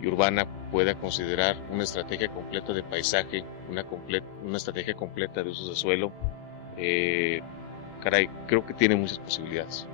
y urbana, pueda considerar una estrategia completa de paisaje, una estrategia completa de usos de suelo, creo que tiene muchas posibilidades.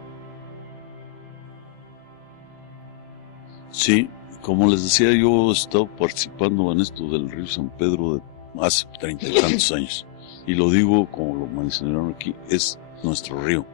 Sí, como les decía, yo he estado participando en esto del río San Pedro de hace 30 y tantos años, y lo digo como lo mencionaron aquí, es nuestro río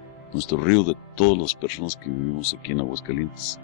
de todas las personas que vivimos aquí en Aguascalientes.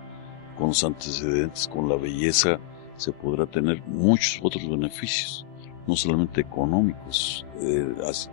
Con los antecedentes, con la belleza, se podrá tener muchos otros beneficios, no solamente económicos,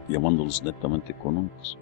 llamándolos netamente económicos.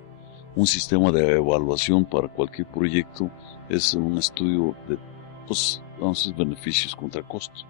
Un sistema de evaluación para cualquier proyecto es un estudio de, pues, entonces, beneficios contra costos,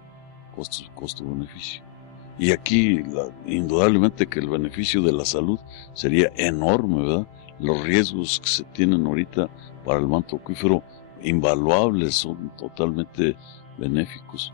costo-beneficio. Y aquí, indudablemente que el beneficio de la salud sería enorme, ¿verdad? Los riesgos que se tienen ahorita para el manto acuífero, invaluables, son totalmente benéficos.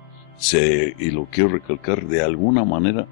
Y lo quiero recalcar, de alguna manera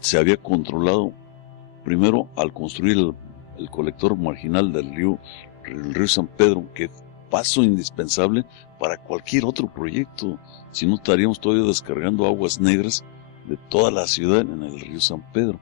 se había controlado, primero al construir el colector marginal del río San Pedro, que es paso indispensable para cualquier otro proyecto. Si no, estaríamos todavía descargando aguas negras de toda la ciudad en el río San Pedro.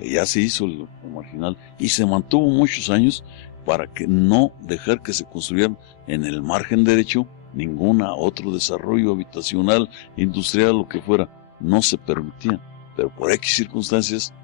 Ya se hizo el marginal y se mantuvo muchos años para que no dejar que se construyeran en el margen derecho ninguna otro desarrollo habitacional, industrial, lo que fuera. No se permitía, pero por X circunstancias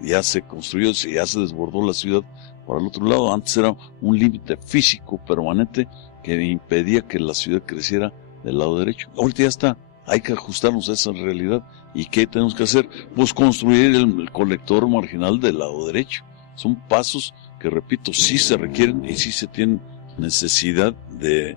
ya se construyó, ya se desbordó la ciudad para el otro lado. Antes era un límite físico permanente que impedía que la ciudad creciera del lado derecho. Ahorita ya está, hay que ajustarnos a esa realidad. ¿Y qué tenemos que hacer? Pues construir el colector marginal del lado derecho. Son pasos que, repito, sí se requieren y sí se tienen necesidad de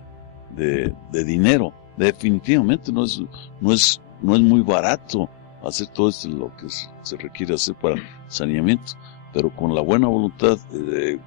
dinero. Definitivamente no es muy barato hacer todo esto, lo que se requiere hacer para saneamiento, pero con la buena voluntad,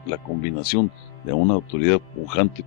la combinación de una autoridad pujante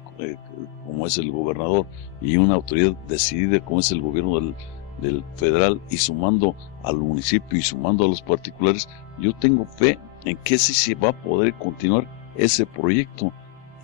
como es el gobernador y una autoridad decidida como es el gobierno del federal, y sumando al municipio y sumando a los particulares, yo tengo fe en que sí se va a poder continuar ese proyecto.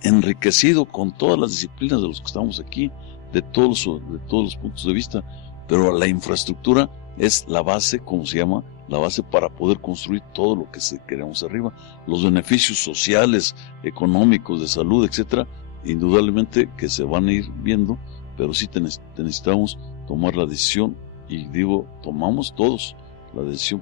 enriquecido con todas las disciplinas de los que estamos aquí, de todos los puntos de vista, pero la infraestructura es la base, como se llama, la base para poder construir todo lo que queremos arriba. Los beneficios sociales, económicos, de salud, etcétera, indudablemente que se van a ir viendo, pero sí necesitamos tomar la decisión, y digo, tomamos todos la decisión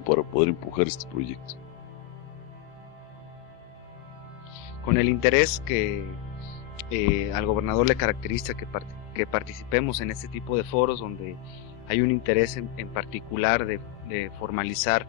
para poder empujar este proyecto. Con el interés que al gobernador le caracteriza que participemos en este tipo de foros donde hay un interés en particular de formalizar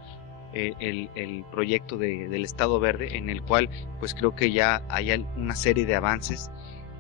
el proyecto del Estado Verde, en el cual pues creo que ya hay una serie de avances,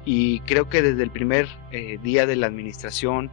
y creo que desde el primer día de la administración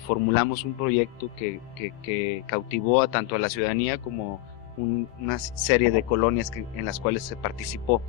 formulamos un proyecto que cautivó tanto a la ciudadanía como una serie de colonias en las cuales se participó.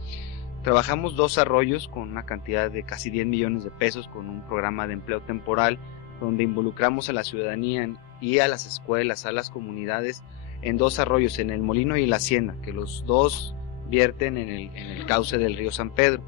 Trabajamos 2 arroyos con una cantidad de casi 10 millones de pesos, con un programa de empleo temporal donde involucramos a la ciudadanía y a las escuelas, a las comunidades, en 2 arroyos, en el Molino y la Hacienda, que los 2 vierten en el cauce del río San Pedro.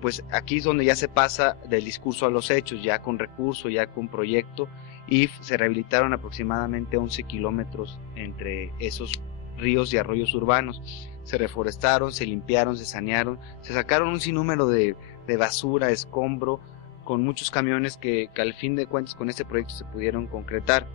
Pues aquí es donde ya se pasa del discurso a los hechos, ya con recurso, ya con proyecto, y se rehabilitaron aproximadamente 11 kilómetros entre esos ríos y arroyos urbanos. Se reforestaron, se limpiaron, se sanearon, se sacaron un sinnúmero de basura, escombro, con muchos camiones que al fin de cuentas con este proyecto se pudieron concretar.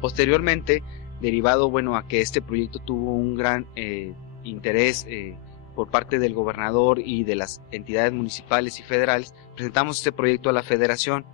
Posteriormente, derivado a que este proyecto tuvo un gran interés por parte del gobernador y de las entidades municipales y federales, presentamos este proyecto a la Federación.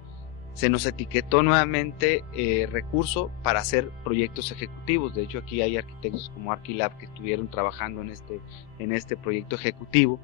Se nos etiquetó nuevamente recurso para hacer proyectos ejecutivos. De hecho, aquí hay arquitectos como Arquilab que estuvieron trabajando en este proyecto ejecutivo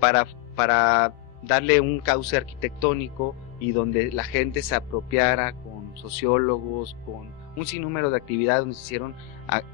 para darle un cauce arquitectónico y donde la gente se apropiara, con sociólogos, con un sinnúmero de actividades donde se hicieron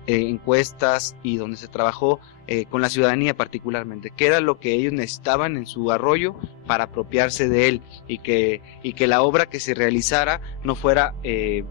encuestas y donde se trabajó con la ciudadanía particularmente, que era lo que ellos necesitaban en su arroyo para apropiarse de él, y que la obra que se realizara no fuera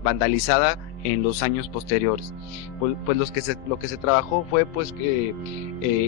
vandalizada en los años posteriores. Pues lo que se trabajó fue pues que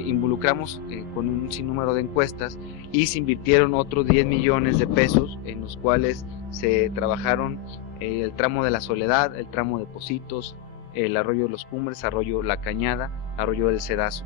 involucramos con un sinnúmero de encuestas, y se invirtieron otros 10 millones de pesos en los cuales se trabajaron el tramo de la Soledad, el tramo de Pocitos, el arroyo de los Cumbres, arroyo La Cañada, arroyo del Cedazo.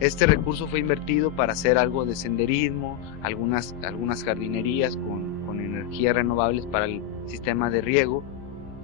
Este recurso fue invertido para hacer algo de senderismo, algunas jardinerías con energías renovables para el sistema de riego,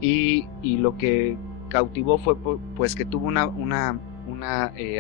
y lo que cautivó fue pues que tuvo una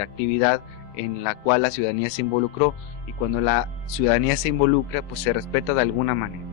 actividad en la cual la ciudadanía se involucró, y cuando la ciudadanía se involucra pues se respeta de alguna manera.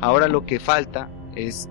Ahora lo que falta es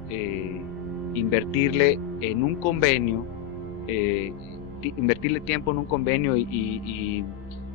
invertirle en un convenio, invertirle tiempo en un convenio y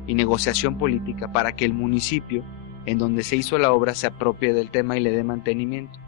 negociación política para que el municipio en donde se hizo la obra se apropie del tema y le dé mantenimiento.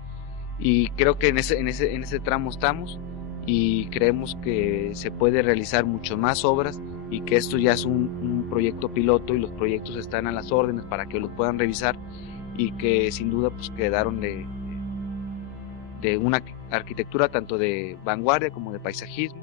Y creo que en ese tramo estamos, y creemos que se puede realizar mucho más obras, y que esto ya es un proyecto piloto, y los proyectos están a las órdenes para que los puedan revisar, y que sin duda pues quedaron de una arquitectura tanto de vanguardia como de paisajismo,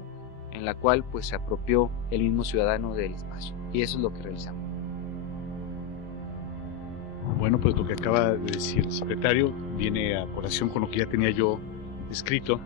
en la cual pues se apropió el mismo ciudadano del espacio, y eso es lo que realizamos. Bueno, pues lo que acaba de decir el secretario viene a colación con lo que ya tenía yo escrito.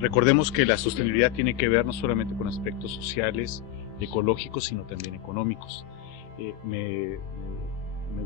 Recordemos que la sostenibilidad tiene que ver no solamente con aspectos sociales, ecológicos, sino también económicos. Me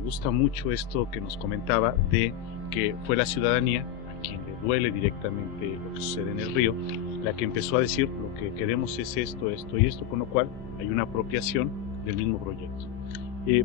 gusta mucho esto que nos comentaba de que fue la ciudadanía, a quien le duele directamente lo que sucede en el río, la que empezó a decir lo que queremos es esto, esto y esto, con lo cual hay una apropiación del mismo proyecto.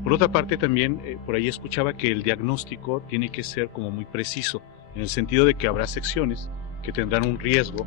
Por otra parte también por ahí escuchaba que el diagnóstico tiene que ser como muy preciso, en el sentido de que habrá secciones que tendrán un riesgo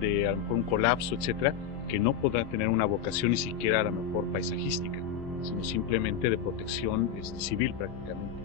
de a lo mejor un colapso, etcétera, que no podrán tener una vocación ni siquiera a lo mejor paisajística, sino simplemente de protección civil prácticamente.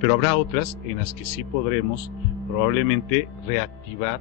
Pero habrá otras en las que sí podremos probablemente reactivar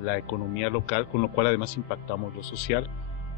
la economía local, con lo cual además impactamos lo social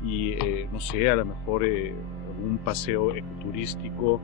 y no sé, a lo mejor un paseo ecoturístico,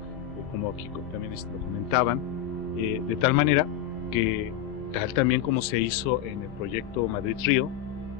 como aquí también lo comentaban, de tal manera que tal también como se hizo en el proyecto Madrid-Río,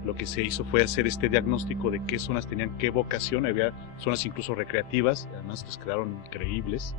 lo que se hizo fue hacer este diagnóstico de qué zonas tenían qué vocación. Había zonas incluso recreativas, además les quedaron increíbles,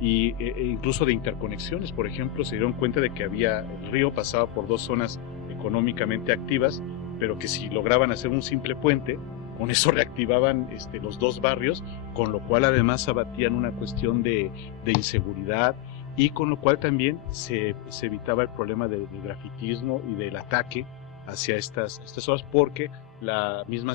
e incluso de interconexiones. Por ejemplo, se dieron cuenta de que el río pasaba por 2 zonas económicamente activas, pero que si lograban hacer un simple puente, con eso reactivaban los 2 barrios, con lo cual además abatían una cuestión de inseguridad, y con lo cual también se evitaba el problema del grafitismo y del ataque hacia estas zonas, porque la misma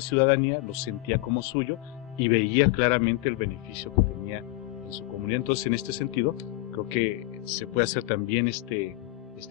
ciudadanía lo sentía como suyo y veía claramente el beneficio que tenía en su comunidad. Entonces, en este sentido, creo que se puede hacer también este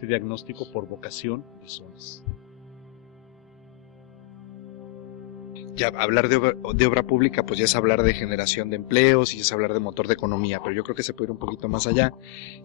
diagnóstico por vocación de zonas. Ya hablar de obra pública, pues ya es hablar de generación de empleos y es hablar de motor de economía, pero yo creo que se puede ir un poquito más allá,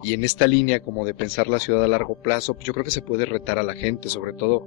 y en esta línea como de pensar la ciudad a largo plazo, pues yo creo que se puede retar a la gente, sobre todo.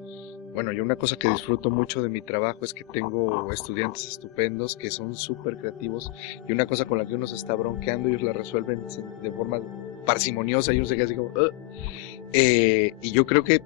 Bueno, yo una cosa que disfruto mucho de mi trabajo es que tengo estudiantes estupendos que son súper creativos, y una cosa con la que uno se está bronqueando, ellos la resuelven de forma parsimoniosa y uno se queda así como... y yo creo que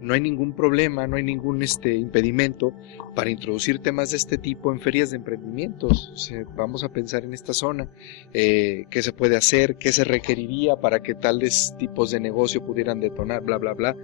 no hay ningún problema, no hay ningún impedimento para introducir temas de este tipo en ferias de emprendimientos. O sea, vamos a pensar en esta zona, qué se puede hacer, qué se requeriría para que tales tipos de negocio pudieran detonar, bla, bla, bla.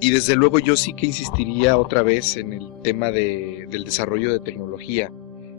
Y desde luego yo sí que insistiría otra vez en el tema del desarrollo de tecnología.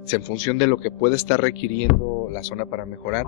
O sea, en función de lo que puede estar requiriendo la zona para mejorar,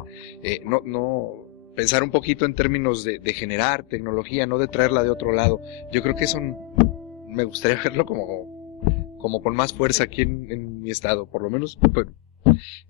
no pensar un poquito en términos de generar tecnología, no de traerla de otro lado. Yo creo que eso me gustaría verlo como con más fuerza aquí en mi estado, por lo menos pues,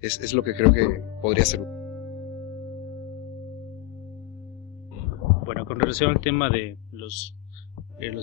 es lo que creo que podría ser. Bueno, con relación al tema de los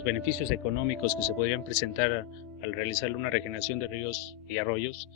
beneficios económicos que se podrían presentar al realizar una regeneración de ríos y arroyos,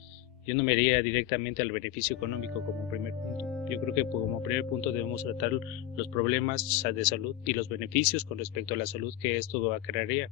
yo no me iría directamente al beneficio económico como primer punto. Yo creo que como primer punto debemos tratar los problemas de salud y los beneficios con respecto a la salud que esto acarrearía.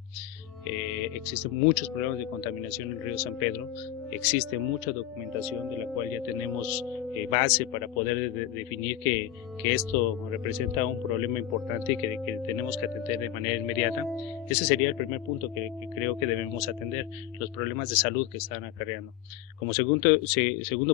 Existen muchos problemas de contaminación en el río San Pedro, existe mucha documentación de la cual ya tenemos base para poder definir que esto representa un problema importante y que tenemos que atender de manera inmediata. Ese sería el primer punto que creo que debemos atender, los problemas de salud que están acarreando. Como segundo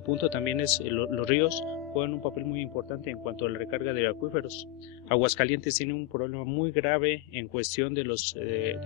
punto también es los ríos juegan un papel muy importante en cuanto a la recarga de acuíferos. Aguascalientes tiene un problema muy grave en cuestión de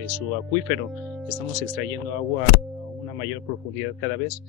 su acuífero. Estamos extrayendo agua a una mayor profundidad cada vez.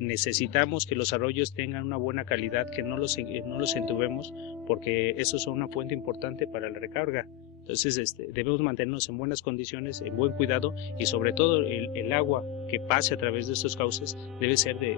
Necesitamos que los arroyos tengan una buena calidad, que no los entubemos, porque eso es una fuente importante para la recarga. Entonces debemos mantenernos en buenas condiciones, en buen cuidado, y sobre todo el agua que pase a través de estos cauces debe ser de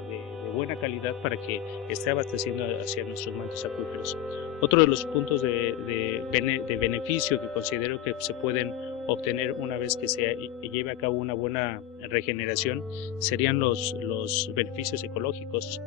buena calidad para que esté abasteciendo hacia nuestros mantos acuíferos. Otro de los puntos de beneficio que considero que se pueden obtener una vez que se lleve a cabo una buena regeneración serían los beneficios ecológicos.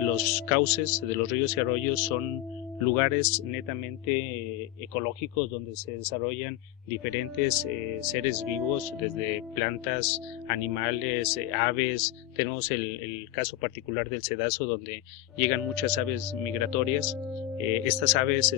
Los cauces de los ríos y arroyos son lugares netamente ecológicos donde se desarrollan diferentes seres vivos, desde plantas, animales, aves. Tenemos el caso particular del Cedazo, donde llegan muchas aves migratorias. Estas aves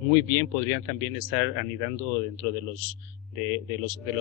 muy bien podrían también estar anidando dentro de los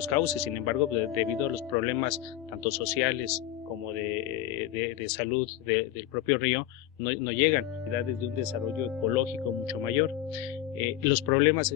cauces. Sin embargo, debido a los problemas tanto sociales como de salud del propio río, no llegan desde un desarrollo ecológico mucho mayor. Los problemas,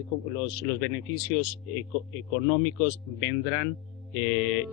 los beneficios económicos vendrán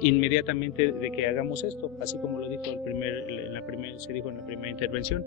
inmediatamente de que hagamos esto, así como lo dijo se dijo en la primera intervención.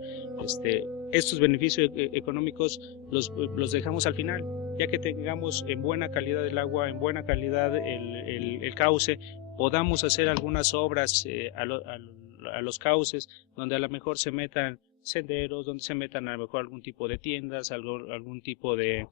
Estos beneficios económicos los dejamos al final, ya que tengamos en buena calidad el agua, en buena calidad el cauce, podamos hacer algunas obras a los cauces, donde a lo mejor se metan senderos, donde se metan a lo mejor algún tipo de tiendas, algún tipo de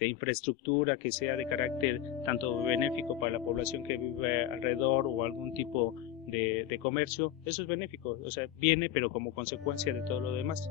infraestructura que sea de carácter tanto benéfico para la población que vive alrededor, o algún tipo de comercio. Eso es benéfico, o sea, viene pero como consecuencia de todo lo demás.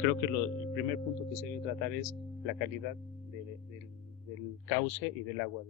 Creo que el primer punto que se debe tratar es la calidad del cauce y del agua.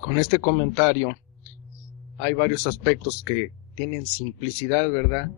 Con este comentario hay varios aspectos que tienen simplicidad, ¿verdad?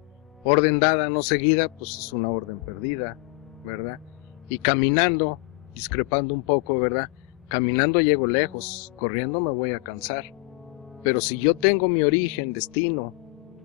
Orden dada, no seguida, pues es una orden perdida, ¿verdad? Y caminando, discrepando un poco, ¿verdad? caminando llego lejos, corriendo me voy a cansar. Pero si yo tengo mi origen, destino,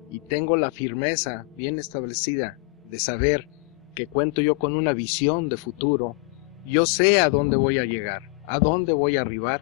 y tengo la firmeza bien establecida de saber que cuento yo con una visión de futuro, yo sé a dónde voy a llegar, a dónde voy a arribar,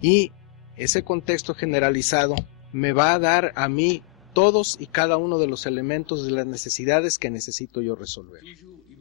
y ese contexto generalizado me va a dar a mí todos y cada uno de los elementos de las necesidades que necesito yo resolver,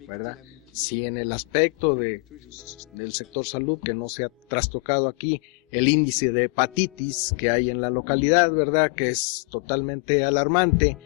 ¿verdad? Si en el aspecto del sector salud, que no se ha trastocado aquí, el índice de hepatitis que hay en la localidad, ¿verdad?, que es totalmente alarmante,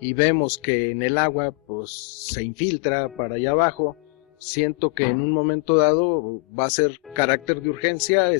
y vemos que en el agua pues se infiltra para allá abajo, siento que en un momento dado va a ser carácter de urgencia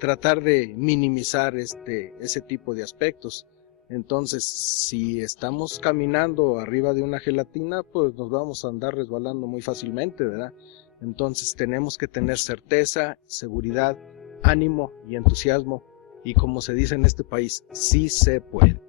tratar de minimizar ese tipo de aspectos. Entonces, si estamos caminando arriba de una gelatina, pues nos vamos a andar resbalando muy fácilmente, ¿verdad? Entonces tenemos que tener certeza, seguridad, ánimo y entusiasmo, y como se dice en este país, sí se puede.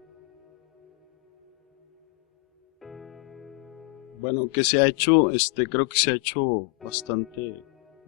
Bueno, ¿qué se ha hecho? Creo que se ha hecho bastante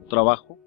trabajo,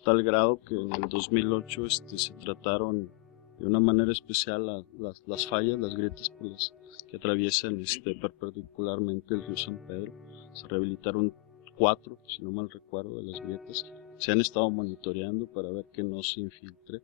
a tal grado que en el 2008 se trataron de una manera especial las fallas, las grietas por las que atraviesan perpendicularmente el río San Pedro. Se rehabilitaron 4, si no mal recuerdo, de las grietas. Se han estado monitoreando para ver que no se infiltre.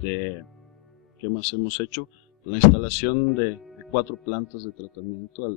¿Qué más hemos hecho? La instalación de 4 plantas de tratamiento a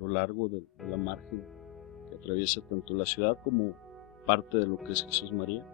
lo largo de la margen que atraviesa tanto la ciudad como parte de lo que es Jesús María.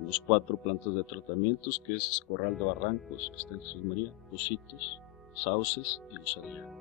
Los 4 plantas de tratamientos, que es Corral de Barrancos, que está en Jesús María, Pocitos, Sauces y Los Ariaga.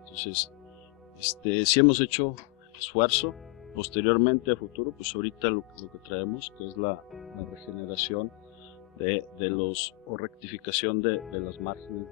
Entonces, sí hemos hecho esfuerzo. Posteriormente, a futuro, pues ahorita lo que traemos, que es la regeneración o rectificación de las márgenes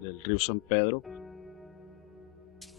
del río San Pedro.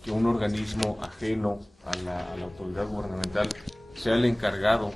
Que un organismo ajeno a la autoridad gubernamental sea el encargado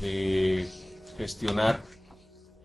de gestionar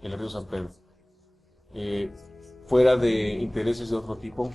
el río San Pedro, fuera de intereses de otro tipo,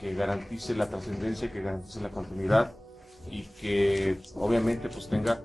que garantice la trascendencia, que garantice la continuidad y que obviamente pues tenga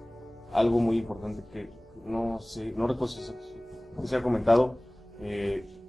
algo muy importante que no recuerdo si se ha comentado,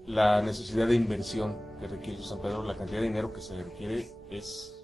la necesidad de inversión que requiere San Pedro. La cantidad de dinero que se requiere es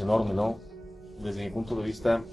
enorme, ¿no? Desde mi punto de vista,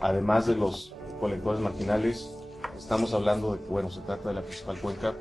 además de los colectores marginales, estamos hablando de que, bueno, se trata de la principal cuenca.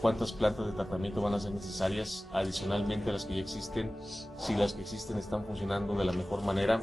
¿Cuántas plantas de tratamiento van a ser necesarias adicionalmente a las que ya existen? Si las que existen están funcionando de la mejor manera.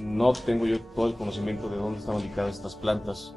No tengo yo todo el conocimiento de dónde están ubicadas estas plantas.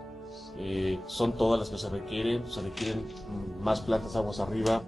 Son todas las que se requieren más plantas aguas arriba.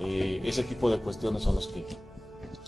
Ese tipo de cuestiones son las que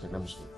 tenemos que...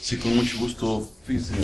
Sí, con mucho gusto. Fíjense,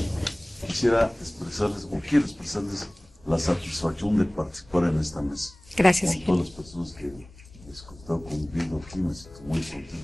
quisiera expresarles, o quiero expresarles, la satisfacción de participar en esta mesa. Gracias, con todas las personas que he estado conviviendo aquí, me siento muy contento.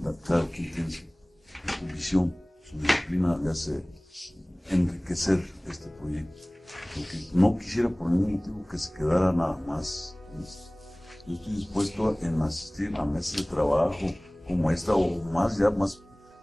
Creo que cada quien tiene su visión, su disciplina, le hace enriquecer este proyecto. Porque no quisiera por ningún motivo que se quedara nada más. Yo estoy dispuesto en asistir a mesas de trabajo como esta o más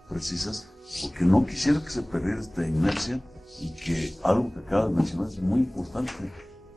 precisas, porque no quisiera que se perdiera esta inercia, y que algo que acaba de mencionar es muy importante.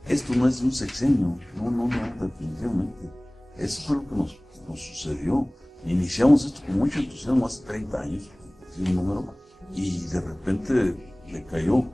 Esto no es de un sexenio, no, definitivamente. Eso fue lo que nos sucedió. Iniciamos esto con mucho entusiasmo hace 30 años, un número, y de repente le cayó,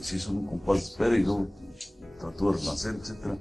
se hizo un compás de espera y luego trató de renacer, etc.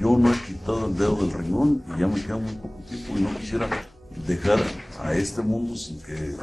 Yo no he quitado el dedo del renglón y ya me queda muy poco tiempo, y no quisiera dejar a este mundo sin que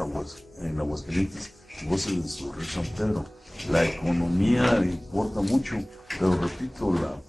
en Aguascalientes goce de su río San Pedro. La economía importa mucho, pero repito, la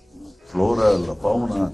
flora, la fauna,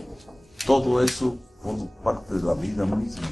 todo eso forma parte de la vida misma.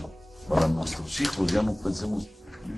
Para nuestros hijos, ya no pensemos,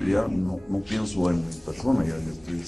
ya no pienso en mi persona, ya estoy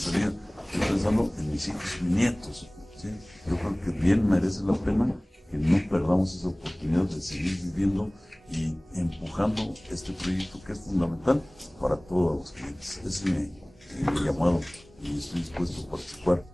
pensando en mis hijos y nietos, ¿sí? Yo creo que bien merece la pena que no perdamos esa oportunidad de seguir viviendo y empujando este proyecto que es fundamental para todos los clientes. Ese es mi llamado, y estoy dispuesto a participar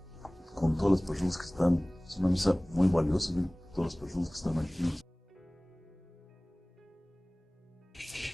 con todas las personas que están. Es una mesa muy valiosa, todas las personas que están aquí.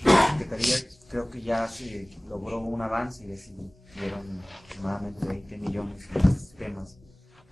La Secretaría creo que ya se logró un avance invirtieron aproximadamente 20 millones en estos sistemas.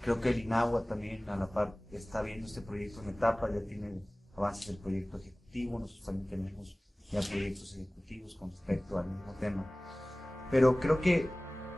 Creo que el INAHUA también a la par está viendo este proyecto en etapa, ya tiene avances del proyecto ejecutivo, nosotros también tenemos ya proyectos ejecutivos con respecto al mismo tema. Pero creo que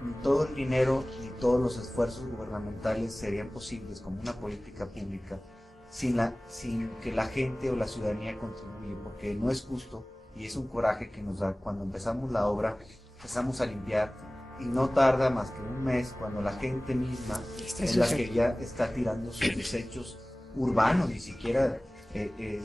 ni todo el dinero ni todos los esfuerzos gubernamentales serían posibles como una política pública sin que la gente o la ciudadanía contribuya, porque no es justo y es un coraje que nos da cuando empezamos la obra, empezamos a limpiar y no tarda más que un mes cuando la gente misma es la que ya está tirando sus desechos urbanos, ni siquiera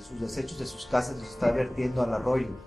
sus desechos de sus casas los está vertiendo al arroyo.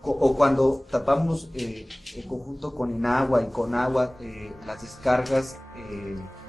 O cuando tapamos en conjunto con INAHUA y con agua las descargas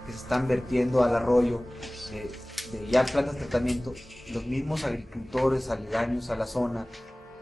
que se están vertiendo al arroyo de ya plantas de tratamiento, los mismos agricultores aledaños a la zona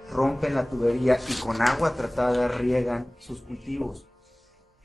rompen la tubería y con agua tratada riegan sus cultivos.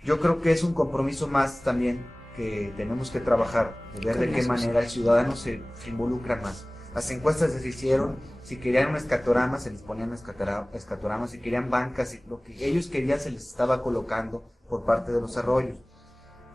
Yo creo que es un compromiso más también que tenemos que trabajar, de ver de qué manera el ciudadano se involucra más. Las encuestas se hicieron, si querían un escatorama se les ponían escatoramas, si querían bancas, lo que ellos querían se les estaba colocando por parte de los arroyos.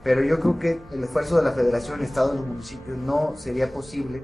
Pero yo creo que el esfuerzo de la Federación, el Estado y los municipios no sería posible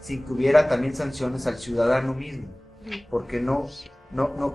sin que hubiera también sanciones al ciudadano mismo, porque no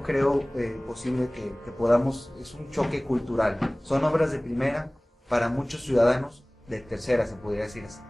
creo posible que podamos, es un choque cultural, son obras de primera para muchos ciudadanos de tercera, se podría decir así.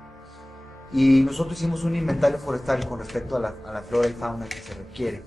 Y nosotros hicimos un inventario forestal con respecto a la flora y fauna que se requiere.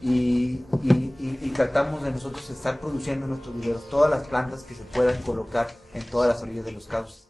Y tratamos de nosotros estar produciendo en nuestros viveros todas las plantas que se puedan colocar en todas las orillas de los cauces.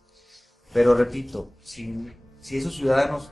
Pero repito, si esos ciudadanos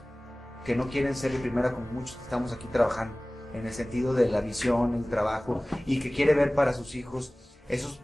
que no quieren ser de primera, como muchos que estamos aquí trabajando, en el sentido de la visión, el trabajo, y que quiere ver para sus hijos esos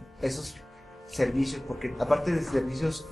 servicios, porque aparte de servicios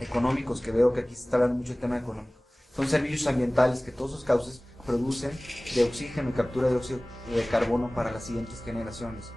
económicos, que veo que aquí se está hablando mucho del tema económico, son servicios ambientales que todos esos cauces producen de oxígeno y captura de dióxido de carbono para las siguientes generaciones.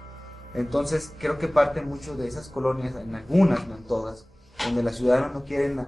Entonces creo que parte mucho de esas colonias, en algunas, no en todas, donde los ciudadanos no quieren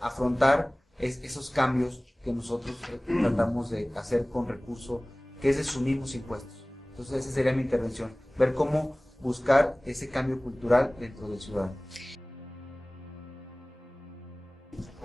afrontar esos cambios que nosotros tratamos de hacer con recurso que es de sus mismos impuestos. Entonces esa sería mi intervención, ver cómo buscar ese cambio cultural dentro del ciudadano.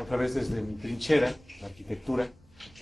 Otra vez desde mi trinchera, la arquitectura,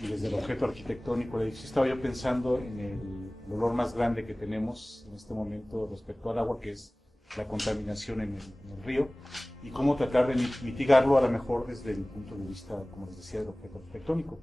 y desde el objeto arquitectónico, estaba yo pensando en el dolor más grande que tenemos en este momento respecto al agua, que es la contaminación en el río, y cómo tratar de mitigarlo a lo mejor desde el punto de vista, como les decía, del objeto arquitectónico.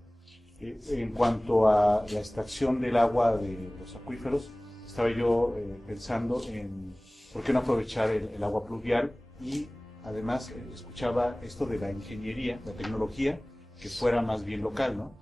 En cuanto a la extracción del agua de los acuíferos, estaba yo pensando en por qué no aprovechar el agua pluvial, y además escuchaba esto de la ingeniería, la tecnología, que fuera más bien local, ¿no?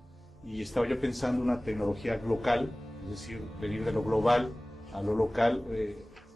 Y estaba yo pensando en una tecnología local, es decir, venir de lo global a lo local,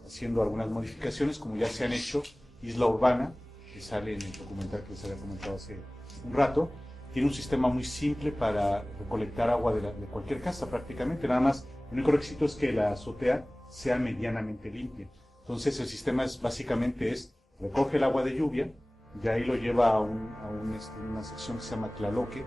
haciendo algunas modificaciones, como ya se han hecho. Isla Urbana, que sale en el documental que les había comentado hace un rato, tiene un sistema muy simple para recolectar agua de cualquier casa prácticamente, nada más, el único requisito es que la azotea sea medianamente limpia. Entonces el sistema básicamente recoge el agua de lluvia, y ahí lo lleva a una sección que se llama tlaloque,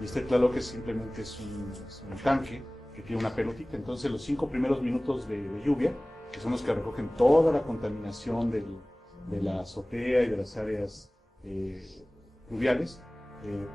y este tlaloque simplemente es un tanque que tiene una pelotita. Entonces los 5 primeros minutos de lluvia, que son los que recogen toda la contaminación de la azotea y de las áreas pluviales,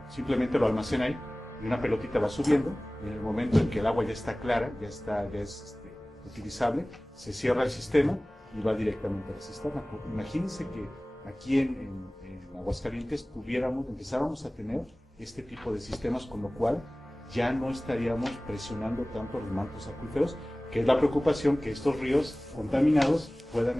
simplemente lo almacena ahí, y una pelotita va subiendo, y en el momento en que el agua ya está clara, ya es utilizable, se cierra el sistema y va directamente a la cisterna. Imagínense que aquí en Aguascalientes empezáramos a tener este tipo de sistemas, con lo cual ya no estaríamos presionando tanto los mantos acuíferos, que es la preocupación, que estos ríos contaminados puedan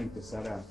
empezar a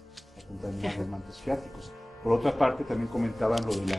contaminar los mantos freáticos. Por otra parte, también comentaban lo del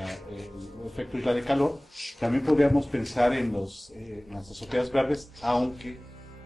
efecto isla de calor. También podríamos pensar en las azoteas verdes, aunque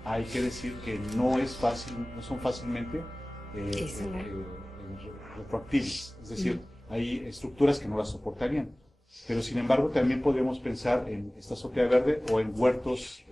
hay que decir que no son fácilmente retroactibles, es decir, hay estructuras que no las soportarían. Pero sin embargo también podríamos pensar en esta azotea verde o en huertos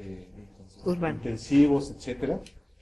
intensivos, etcétera,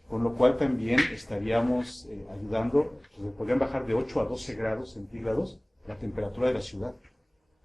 con lo cual también estaríamos ayudando, podrían bajar de 8 a 12 grados centígrados la temperatura de la ciudad,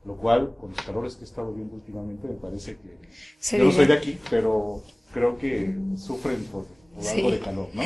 lo cual con los calores que he estado viendo últimamente me parece que yo no soy de aquí, pero creo que sufren por o Sí. algo de calor, ¿no?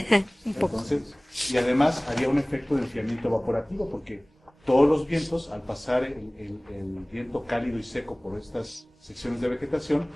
Un poco. Entonces, y además había un efecto de enfriamiento evaporativo, porque todos los vientos, al pasar el viento cálido y seco por estas secciones de vegetación,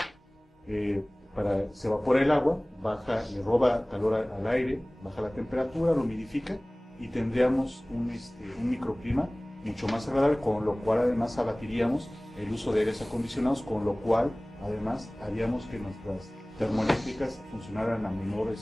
se evapora el agua, le roba calor al aire, baja la temperatura, lo humidifica y tendríamos un microclima mucho más agradable, con lo cual además abatiríamos el uso de aires acondicionados, con lo cual además haríamos que nuestras termoeléctricas funcionaran a menor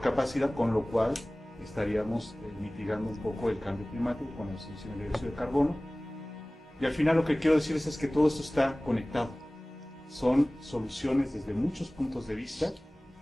capacidad, con lo cual estaríamos mitigando un poco el cambio climático con las emisiones de dióxido de carbono. Y al final lo que quiero decirles es que todo esto está conectado. Son soluciones desde muchos puntos de vista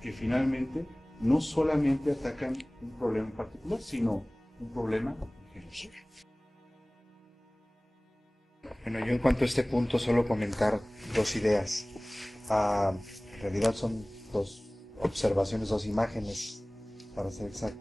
que finalmente no solamente atacan un problema en particular, sino un problema en general. Bueno, yo en cuanto a este punto solo comentar dos ideas. En realidad son dos observaciones, dos imágenes, para ser exacto.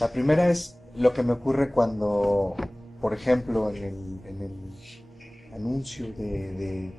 La primera es lo que me ocurre cuando, por ejemplo, en el anuncio de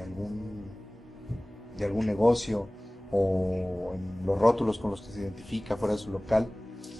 algún negocio o en los rótulos con los que se identifica fuera de su local,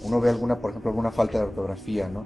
uno ve por ejemplo, alguna falta de ortografía, ¿no?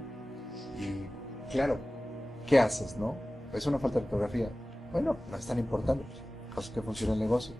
Y claro, ¿qué haces, no? Es una falta de ortografía. Bueno, no es tan importante, cosas que funciona el negocio.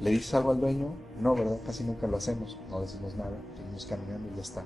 ¿Le dices algo al dueño? No, ¿verdad? Casi nunca lo hacemos, no decimos nada, seguimos caminando y ya está.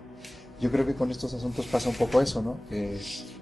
Yo creo que con estos asuntos pasa un poco eso, ¿no? Que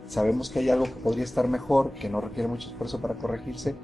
sabemos que hay algo que podría estar mejor, que no requiere mucho esfuerzo para corregirse,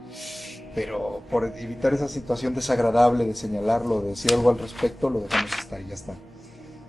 pero por evitar esa situación desagradable de señalarlo, de decir algo al respecto, lo dejamos estar y ya está.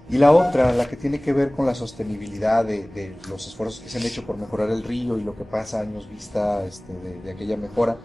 Y la otra, la que tiene que ver con la sostenibilidad de los esfuerzos que se han hecho por mejorar el río y lo que pasa a años vista de aquella mejora.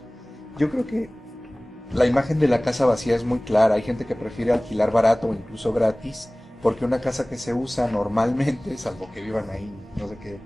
Yo creo que la imagen de la casa vacía es muy clara. Hay gente que prefiere alquilar barato o incluso gratis, porque una casa que se usa normalmente, salvo que vivan ahí no sé qué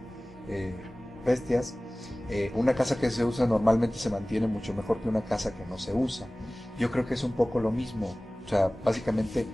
bestias, una casa que se usa normalmente se mantiene mucho mejor que una casa que no se usa. Yo creo que es un poco lo mismo. O sea, básicamente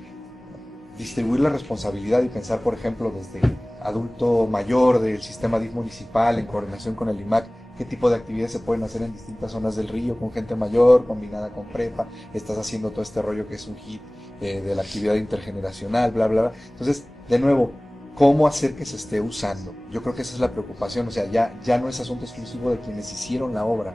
distribuir la responsabilidad y pensar, por ejemplo, desde adulto mayor del sistema DIF municipal en coordinación con el IMAC, qué tipo de actividades se pueden hacer en distintas zonas del río con gente mayor, combinada con prepa. Estás haciendo todo este rollo que es un hit de la actividad intergeneracional, bla, bla, bla. Entonces, de nuevo, ¿cómo hacer que se esté usando? Yo creo que esa es la preocupación. O sea, ya no es asunto exclusivo de quienes hicieron la obra,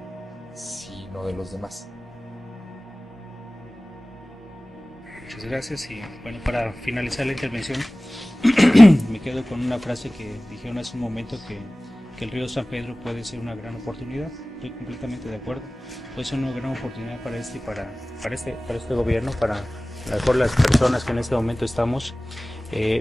sino de los demás. Muchas gracias. Y bueno, para finalizar la intervención, me quedo con una frase que dijeron hace un momento, que el río San Pedro puede ser una gran oportunidad. Estoy completamente de acuerdo. Puede ser una gran oportunidad para este gobierno, para a lo mejor las personas que en este momento estamos,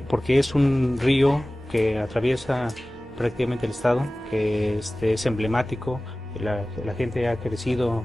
porque es un río que atraviesa prácticamente el estado, que es emblemático, la gente ha crecido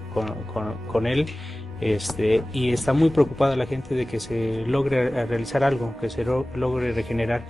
con él. Y está muy preocupada la gente de que se logre realizar algo, que se logre regenerar.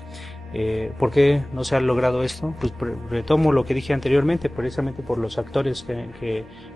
¿Por qué no se ha logrado esto? Pues retomo lo que dije anteriormente, precisamente por los actores,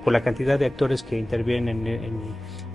por la cantidad de actores que intervienen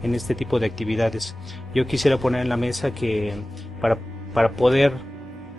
en este tipo de actividades. Yo quisiera poner en la mesa que para poder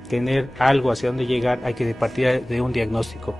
tener algo hacia dónde llegar hay que partir de un diagnóstico.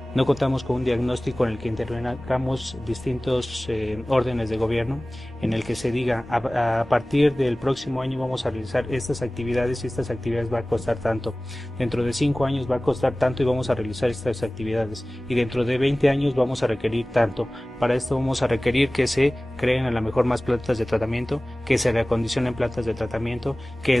No contamos con un diagnóstico en el que intervengamos distintos órdenes de gobierno, en el que se diga a partir del próximo año vamos a realizar estas actividades y estas actividades va a costar tanto. Dentro de 5 años va a costar tanto y vamos a realizar estas actividades. Y dentro de 20 años vamos a requerir tanto. Para esto vamos a requerir que se creen a lo mejor más plantas de tratamiento, que se reacondicionen plantas de tratamiento, que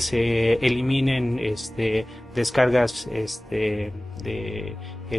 se eliminen descargas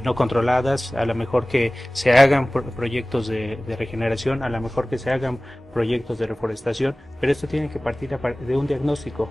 no controladas, a lo mejor que se hagan proyectos de regeneración, a lo mejor que se hagan proyectos de reforestación, pero esto tiene que partir de un diagnóstico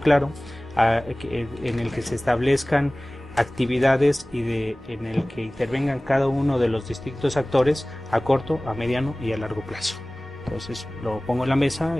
claro, en el que se establezcan actividades y en el que intervengan cada uno de los distintos actores a corto, a mediano y a largo plazo. Entonces lo pongo en la mesa,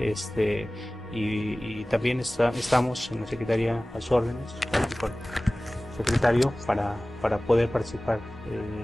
y también estamos en la Secretaría a sus órdenes, con el secretario, para poder participar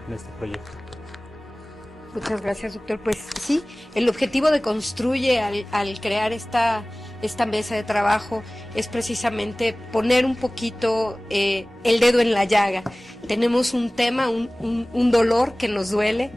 en este proyecto. Muchas gracias, doctor. Pues sí, el objetivo de Construye al crear esta mesa de trabajo es precisamente poner un poquito el dedo en la llaga. Tenemos un tema, un dolor que nos duele,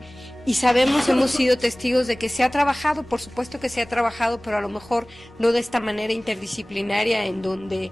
y sabemos, hemos sido testigos de que se ha trabajado, por supuesto que se ha trabajado, pero a lo mejor no de esta manera interdisciplinaria en donde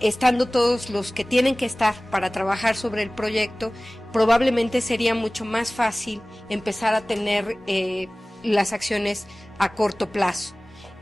estando todos los que tienen que estar para trabajar sobre el proyecto, probablemente sería mucho más fácil empezar a tener las acciones a corto plazo.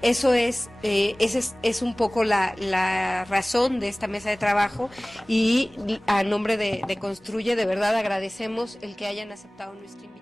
Esa es un poco la razón de esta mesa de trabajo, y a nombre de Construye, de verdad agradecemos el que hayan aceptado nuestra invitación.